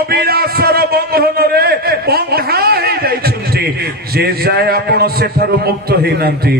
ଅଭିଳାଷର ବନ୍ଧନରେ ବନ୍ଧା ହେଇଯାଇଛନ୍ତି। ଯେ ଯାଏ ଆପଣ ସେଠାରୁ ମୁକ୍ତ ହେଇନାହାନ୍ତି,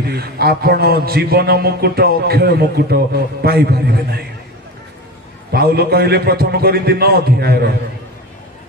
ଆପଣ ଜୀବନ ମୁକୁଟ, ଅକ୍ଷୟ ମୁକୁଟ ପାଇପାରିବେ ନାହିଁ। ପାଉଲ କହିଲେ ପ୍ରଥମ କରିନ୍ତି 9 ଅଧ୍ୟାୟର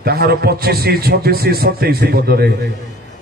ତାହାର 25, 26, 27 ପଦରେ,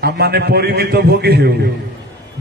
ଆମମାନେ ପରିମିତ ଭୋଗୀ ହେଉ,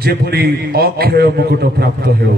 ଯେପରି ଅକ୍ଷୟ ମୁକୁଟ ପ୍ରାପ୍ତ ହେଉ।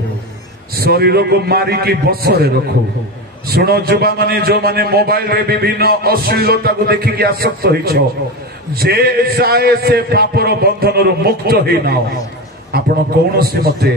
ଶରୀରକୁ ମାରିକି ବଶରେ ରଖୁ। ଶୁଣ ଯୁବାମାନେ, ଯୋଉମାନେ ମୋବାଇଲରେ ବିଭିନ୍ନ ଅଶ୍ଳୀଳତାକୁ ଦେଖିକି ଆସକ୍ତ ହେଇଛ, ଯେ ଯାଏ ସେ ପାପର ବନ୍ଧନରୁ ମୁକ୍ତ ହେଇନାଅ, ଆପଣ କୌଣସି ମତେ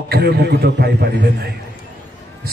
ଅକ୍ଷୟ ମୁକୁଟ ପାଇପାରିବେ ନାହିଁ।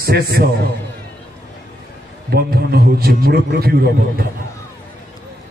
ଶେଷ ବନ୍ଧନ ହଉଛି ମୃତ୍ୟୁର ବନ୍ଧନ।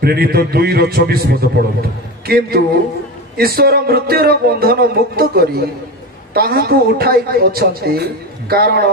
ପ୍ରେରିତ 2:24 ପଦ ପଢନ୍ତୁ। କିନ୍ତୁ ଈଶ୍ୱର ମୃତ୍ୟୁର ବନ୍ଧନ ମୁକ୍ତ କରି ତାହାକୁ ଉଠାଇ ଅଛନ୍ତି, କାରଣ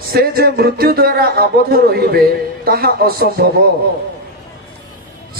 ସେ ଯେ ମୃତ୍ୟୁ ଦ୍ୱାରା ଆବଦ୍ଧ ରହିବେ ତାହା ଅସମ୍ଭବ।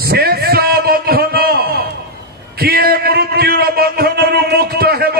ଶେଷ ବନ୍ଧନ, କିଏ ମୃତ୍ୟୁର ବନ୍ଧନରୁ ମୁକ୍ତ ହେବ?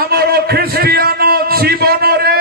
ଆମର ଖ୍ରୀଷ୍ଟିଆନ ଜୀବନରେ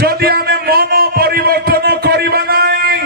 ଯଦି ଆମେ ମନ ପରିବର୍ତ୍ତନ କରିବା ନାହିଁ,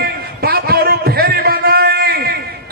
ପାପରୁ ଫେରିବା ନାହିଁ,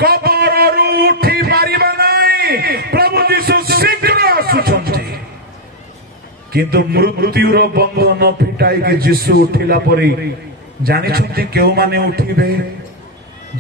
କବରରୁ ଉଠି ପାରିବା ନାହିଁ, ପ୍ରଭୁ ଯୀଶୁ ଶୀଘ୍ର ଆସୁଛନ୍ତି। କିନ୍ତୁ ମୃତ୍ୟୁର ବନ୍ଧନ ଫିଟାଇକି ଯୀଶୁ ଉଠିଲା ପରେ ଜାଣିଛନ୍ତି କେଉଁମାନେ ଉଠିବେ?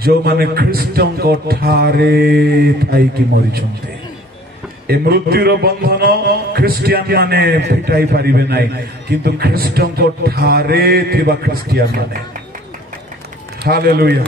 ଯୋଉମାନେ ଖ୍ରୀଷ୍ଟଙ୍କ ଠାରେ ଥାଇକି ମରିଛନ୍ତି। ଏ ମୃତ୍ୟୁର ବନ୍ଧନ ଖ୍ରୀଷ୍ଟିଆନ ମାନେ ଫିଟାଇ ପାରିବେ ନାହିଁ, କିନ୍ତୁ ଖ୍ରୀଷ୍ଟଙ୍କ ଠାରେ ଥିବା ଖ୍ରୀଷ୍ଟିଆନ ମାନେ। ହାଲେଲୁୟା।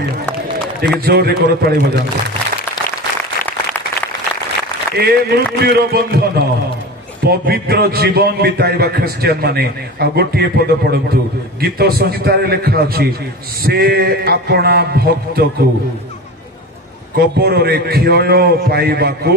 ଟିକେ ଜୋରରେ କରତାଳି ବଜାନ୍ତୁ। ଏ ମୃତ୍ୟୁର ବନ୍ଧନ ପବିତ୍ର ଜୀବନ ବିତାଇବା ଖ୍ରୀଷ୍ଟିଆନ ମାନେ। ଆଉ ଗୋଟିଏ ପଦ ପଢନ୍ତୁ, ଗୀତ ସଂହିତାରେ ଲେଖା ଅଛି, ସେ ଆପଣା ଭକ୍ତକୁ କବରରେ କ୍ଷୟ ପାଇବାକୁ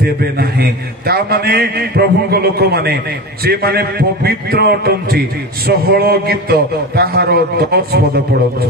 ଦେବେ ନାହିଁ। ତା ମାନେ ପ୍ରଭୁଙ୍କ ଲୋକମାନେ ଯେମାନେ ପବିତ୍ର ଅଟନ୍ତି। 16 ଗୀତ ତାହାର 10 ପଦ ପଢନ୍ତୁ।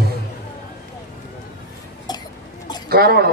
କାରଣ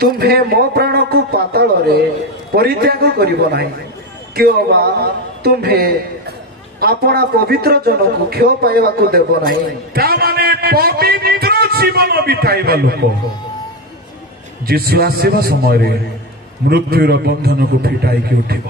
ତୁମ୍ଭେ ମୋ ପ୍ରାଣକୁ ପାତାଳରେ ପରିତ୍ୟାଗ କରିବ ନାହିଁ, କିମ୍ବା ତୁମ୍ଭେ ଆପଣା ପବିତ୍ର ଜନକୁ କ୍ଷୟ ପାଇବାକୁ ଦେବ ନାହିଁ। ତାମାନେ ପବିତ୍ର ଜୀବନ ବିତାଇବା ଲୋକ ଯୀଶୁ ଆସିବା ସମୟରେ ମୃତ୍ୟୁର ବନ୍ଧନକୁ ଫିଟାଇକି ଉଠିବ।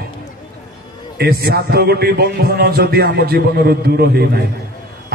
ଏ 7 ଗୋଟି ବନ୍ଧନ ଯଦି ଆମ ଜୀବନରୁ ଦୂର ହେଇନାହିଁ,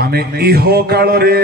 ଆମେ ଇହ କାଳରେ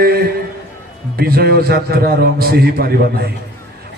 ବିଜୟ ଯାତ୍ରାର ଅଂଶ ହେଇପାରିବା ନାହିଁ।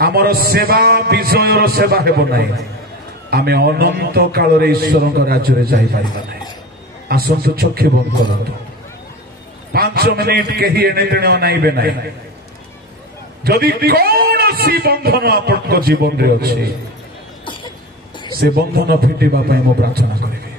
ଆମର ସେବା ବିଜୟର ସେବା ହେବ ନାହିଁ। ଆମେ ଅନନ୍ତ କାଳରେ ଈଶ୍ୱରଙ୍କ ରାଜ୍ୟରେ ଯାଇପାରିବା ନାହିଁ। ଆସନ୍ତୁ ଚକ୍ଷୁ ବନ୍ଦ କରନ୍ତୁ। 5 ମିନିଟ କେହି ଏଣେ ତେଣେ ଅନାଇବେ ନାହିଁ। ଯଦି କୌଣସି ବନ୍ଧନ ଆପଣଙ୍କ ଜୀବନରେ ଅଛି, ସେ ବନ୍ଧନ ଫିଟିବା ପାଇଁ ମୁଁ ପ୍ରାର୍ଥନା କରିବି।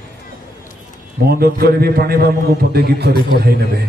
ମୁଁ ଅନୁରୋଧ କରିବି ପାଣି ବାବୁଙ୍କୁ ପଦେ ଗୀତରେ ପଢାଇ ନେବେ।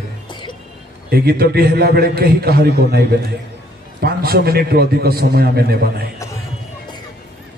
ଏ ଗୀତଟି ହେଲା ବେଳେ କେହି କାହାରିକୁ ଅନାଇବେ ନାହିଁ। 5 ମିନିଟରୁ ଅଧିକ ସମୟ ଆମେ ନେବା ନାହିଁ।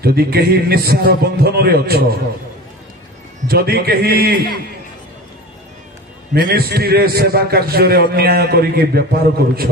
ଯଦି କେହି ନିଶାର ବନ୍ଧନରେ ଅଛ, ଯଦି କେହି ମିନିଷ୍ଟ୍ରିରେ ସେବା କାର୍ଯ୍ୟରେ ଅନ୍ୟାୟ କରିକି ବେପାର କରୁଛ,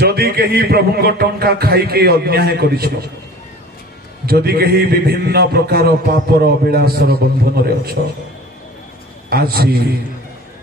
ଯଦି କେହି ପ୍ରଭୁଙ୍କ ଟଙ୍କା ଖାଇକି ଅନ୍ୟାୟ କରିଛ, ଯଦି କେହି ବିଭିନ୍ନ ପ୍ରକାର ପାପର ଅଭିଳାଷର ବନ୍ଧନରେ ଅଛ, ଆଜି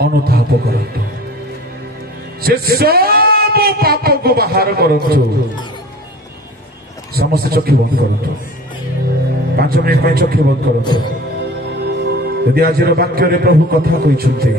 ଅନୁତାପ କରନ୍ତୁ। ସେ ସବୁ ପାପକୁ ବାହାର କରନ୍ତୁ। ସମସ୍ତେ ଚକ୍ଷୁ ବନ୍ଦ କରନ୍ତୁ। 5 ମିନିଟ ପାଇଁ ଚକ୍ଷୁ ବନ୍ଦ କରନ୍ତୁ। ଯଦି ଆଜିର ବାକ୍ୟରେ ପ୍ରଭୁ କଥା କହିଛନ୍ତି,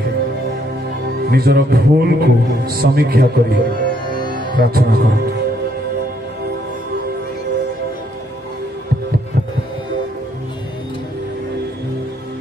निजर भूल को समीक्षा करी प्रार्थना करते।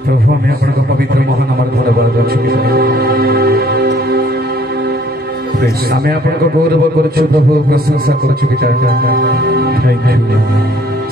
प्रभु आम आप पवित्र महान आम धन्यवाद आम आप गौरव करुँ प्रभु प्रशंसा करुँ पिता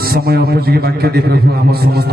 समय उपयोगी वाक्य दे प्रभु आम समस्त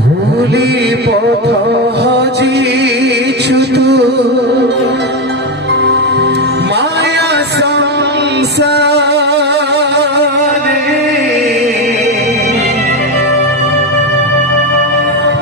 भूली पथ हजिछु तू माया संसारे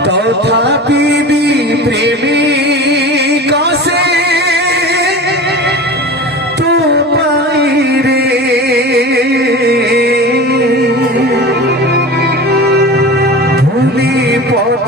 तथापि भी प्रेमी कसे तो पाई रे भूली पथ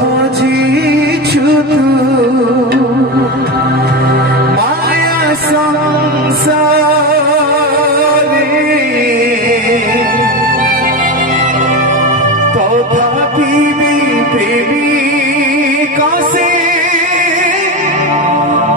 हजिछु तू माया संसारे तथापि भी प्रेमी कसे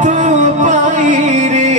तो पाई रे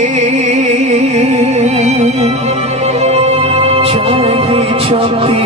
चाही छति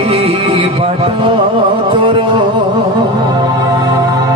बाट तोर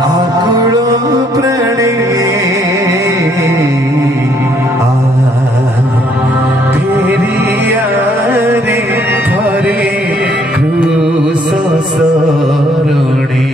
आकुल प्राणे फेरिया रे थरे क्रूस शरणे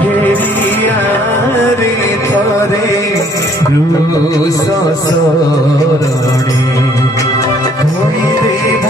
फेरिया रे थरे क्रूस शरणे धोई देव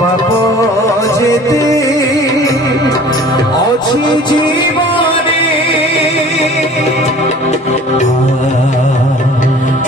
पाप जेते अछि जीवने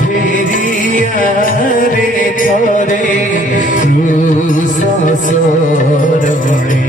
फेरिया रे थरे क्रूस शरणे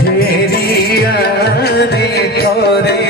फेरिया रे थरे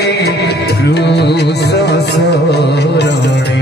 क्रूस शरणे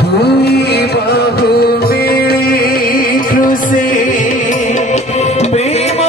दुई बाहु मिली क्रूसे प्रेम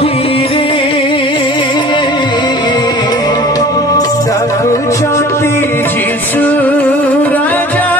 धीरे डाकुछंती जीशु राजा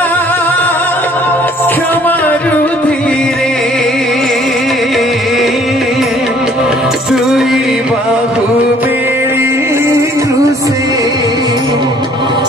क्षमारु धीरे दुई बाहु मिली क्रूसे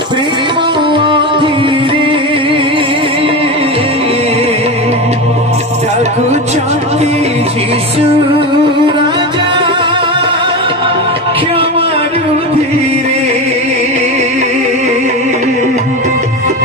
प्रेम धीरे डाकुछंती जीशु राजा क्षमारु धीरे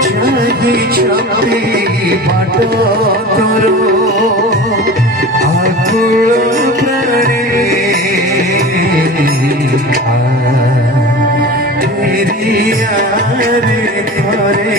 चाही छति बाट तोर आकुल प्राणे फेरिया रे थरे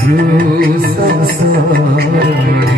क्रूस शरणे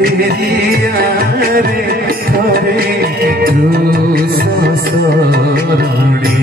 फेरिया रे थरे क्रूस शरणे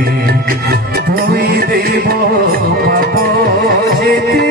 धोई देव पाप जेते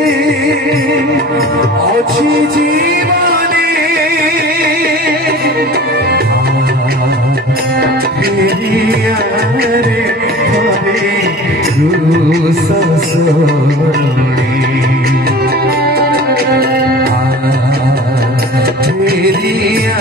अछि जीवने फेरिया रे थरे क्रूस शरणे फेरिया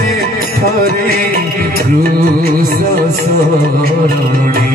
रे थरे क्रूस शरणे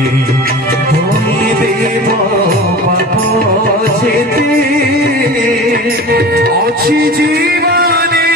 धोई देव पाप जेते अछि जीवने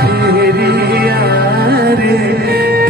फेरिया रे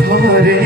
थरे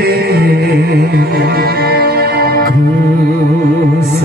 क्रूस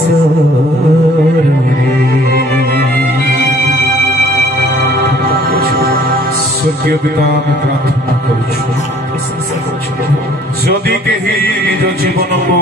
शरणे स्वर्गीय पिता प्रार्थना करुछु जदि केही निज जीवन को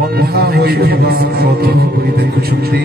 बंधा होइथिबा पथ होई देखुछन्ति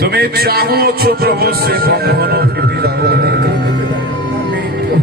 तुम्हें चाहो छो प्रभु से बंधन फिटी जाओ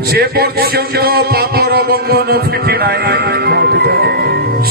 যে পর্যন্ত পাপর বন্ধন ফিটি নাই,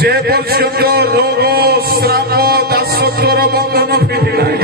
যে পর্যন্ত রোগ শ্রাপ দাসত্বর বন্ধন ফিটি নাই,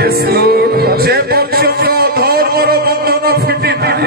যে পর্যন্ত ধর্মর বন্ধন ফিটি নাই,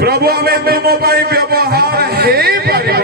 প্রভু আমি তুম পাই ব্যবহার ହେଇପାରିବ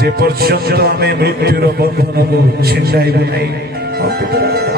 যে পর্যন্ত আমি মৃত্যুর বন্ধনକୁ ଛିଣ୍ଡାଇବୁ ନାହିଁ,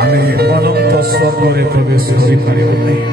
ଆମେ ଅନନ୍ତ ସ୍ୱର୍ଗରେ ପ୍ରବେଶ କରିପାରିବୁ ନାହିଁ।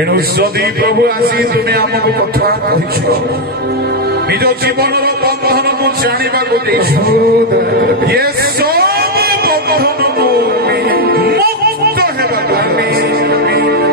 ଏଣୁ ଯଦି ପ୍ରଭୁ ଆସି ତୁମେ ଆମକୁ କଥା କହିଛ, ନିଜ ଜୀବନର ବନ୍ଧନକୁ ଜାଣିବାକୁ ଦେଇଛ, ଏ ସବୁ ବନ୍ଧନକୁ ମୁକ୍ତ ହେବାକୁ,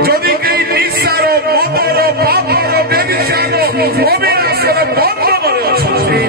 ଯଦି କେହି ନିଶାର ମଦର ପାପର ବ୍ୟଭିଚାର ଅବିନାଶର ବନ୍ଧନରେ ଅଛନ୍ତି,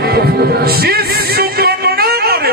ଯୀଶୁଙ୍କ ନାମରେ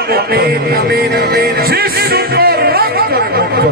ଯୀଶୁଙ୍କ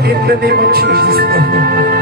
ରକ୍ତରେ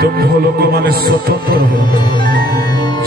ତୁମ୍ଭ ଲୋକମାନେ ସ୍ୱତନ୍ତ୍ର ହୁଅନ୍ତୁ।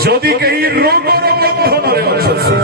ଯଦି କେହି ରୋଗର ବନ୍ଧନରେ ଅଛନ୍ତି,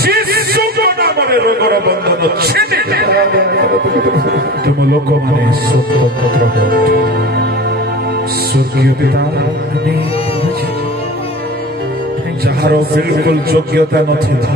ଯୀଶୁଙ୍କ ନାମରେ ରୋଗର ବନ୍ଧନ ଛିଣ୍ଡି ତୁମ ଲୋକମାନେ ସ୍ୱତନ୍ତ୍ର ହୁଅନ୍ତୁ। ସ୍ୱର୍ଗୀୟ ପିତା, ଯାହାର ବିଲକୁଲ ଯୋଗ୍ୟତା ନଥିଲା,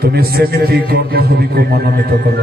ତୁମେ ସେମିତି ଗର୍ଭବତୀକୁ ମନୋନୀତ କଲ,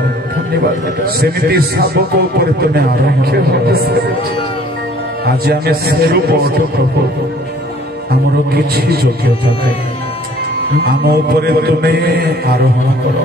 ସେମିତି ଶାବକ ଉପରେ ତୁମେ ଆରମ୍ଭ କଲ। ଆଜି ଆମେ ସେ ରୂପ ଅଟୁ ପ୍ରଭୁ, ଆମର କିଛି ଯୋଗ୍ୟତା ନାହିଁ, ଆମ ଉପରେ ତୁମେ ଆରୋହଣ କର,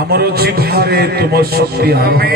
ଆମର ଜିହ୍ୱାରେ ତୁମ ଶକ୍ତି ଆରୋହଣ,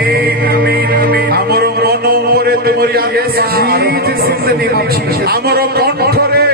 ଆମର ମନ ଉପରେ ତୁମରି ଆମର କଣ୍ଠରେ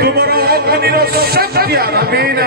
ତୁମର ଅଗ୍ନିର ଶକ୍ତି ଆରୋହଣ,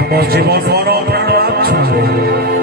ଆମ ଜୀବନ ମନ ପ୍ରାଣ ଆତ୍ମାରେ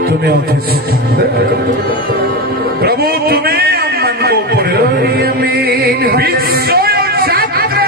ତୁମେ ଅଧିଷ୍ଠାନ ପ୍ରଭୁ, ତୁମେ ଆମମାନଙ୍କ ଉପରେ ବିଜୟ ଯାତ୍ରା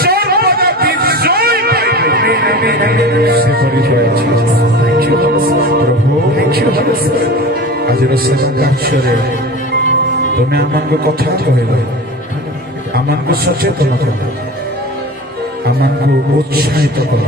ସର୍ବଦା ବିଜୟ ସେ ପରିଚୟ ପ୍ରଭୁ। ଆଜିର ସେବା କାର୍ଯ୍ୟରେ ତୁମେ ଆମମାନଙ୍କୁ କଥା କହିଲ, ଆମମାନଙ୍କୁ ସଚେତନ କଲ, ଆମମାନଙ୍କୁ ଉତ୍ସାହିତ କଲ,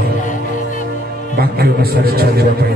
ବାକ୍ୟ ଅନୁସାରେ ଚାଲିବା ପାଇଁ।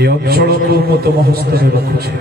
ଏ ଅଞ୍ଚଳକୁ ମୁଁ ତୁମ ହସ୍ତରେ ରଖୁଛି।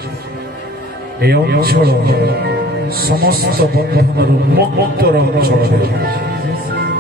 ଏ ଅଞ୍ଚଳ ସମସ୍ତ ବନ୍ଧନରୁ ମୁକ୍ତର ଅଞ୍ଚଳରେ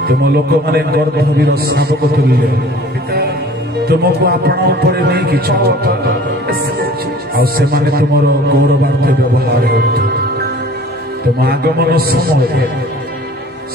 ତୁମ ଲୋକମାନେ ଗର୍ଭବତୀର ଶାବକ ତୁଲ୍ୟ ତୁମକୁ ଆପଣ ଉପରେ ନେଇକି ଆଉ ସେମାନେ ତୁମର ଗୌରବାର୍ଥ ବ୍ୟବହାର କରନ୍ତୁ। ତୁମ ଆଗମନ ସମୟରେ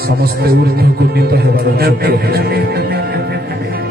ସମସ୍ତେ ଊର୍ଦ୍ଧ୍ୱକୁ ଉନ୍ନୀତ ହେବାର ଯୋଗ୍ୟ ହୋଇଛନ୍ତି।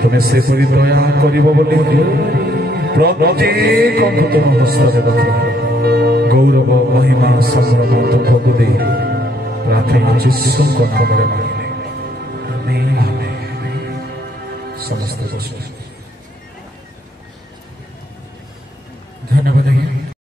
ତୁମେ ସେପରି ଦୟା କରିବ ବୋଲି ପ୍ରତ୍ୟେକଙ୍କୁ ତୁମ ହସ୍ତରେ ରଖ। ଗୌରବ ମହିମା ସଂଗ୍ରାମ ତୁମକୁ ଦେଇ ପ୍ରାର୍ଥନା ଯୀଶୁଙ୍କ ନାମରେ ମାଗିଲେ, ସମସ୍ତେ ଧନ୍ୟବାଦ।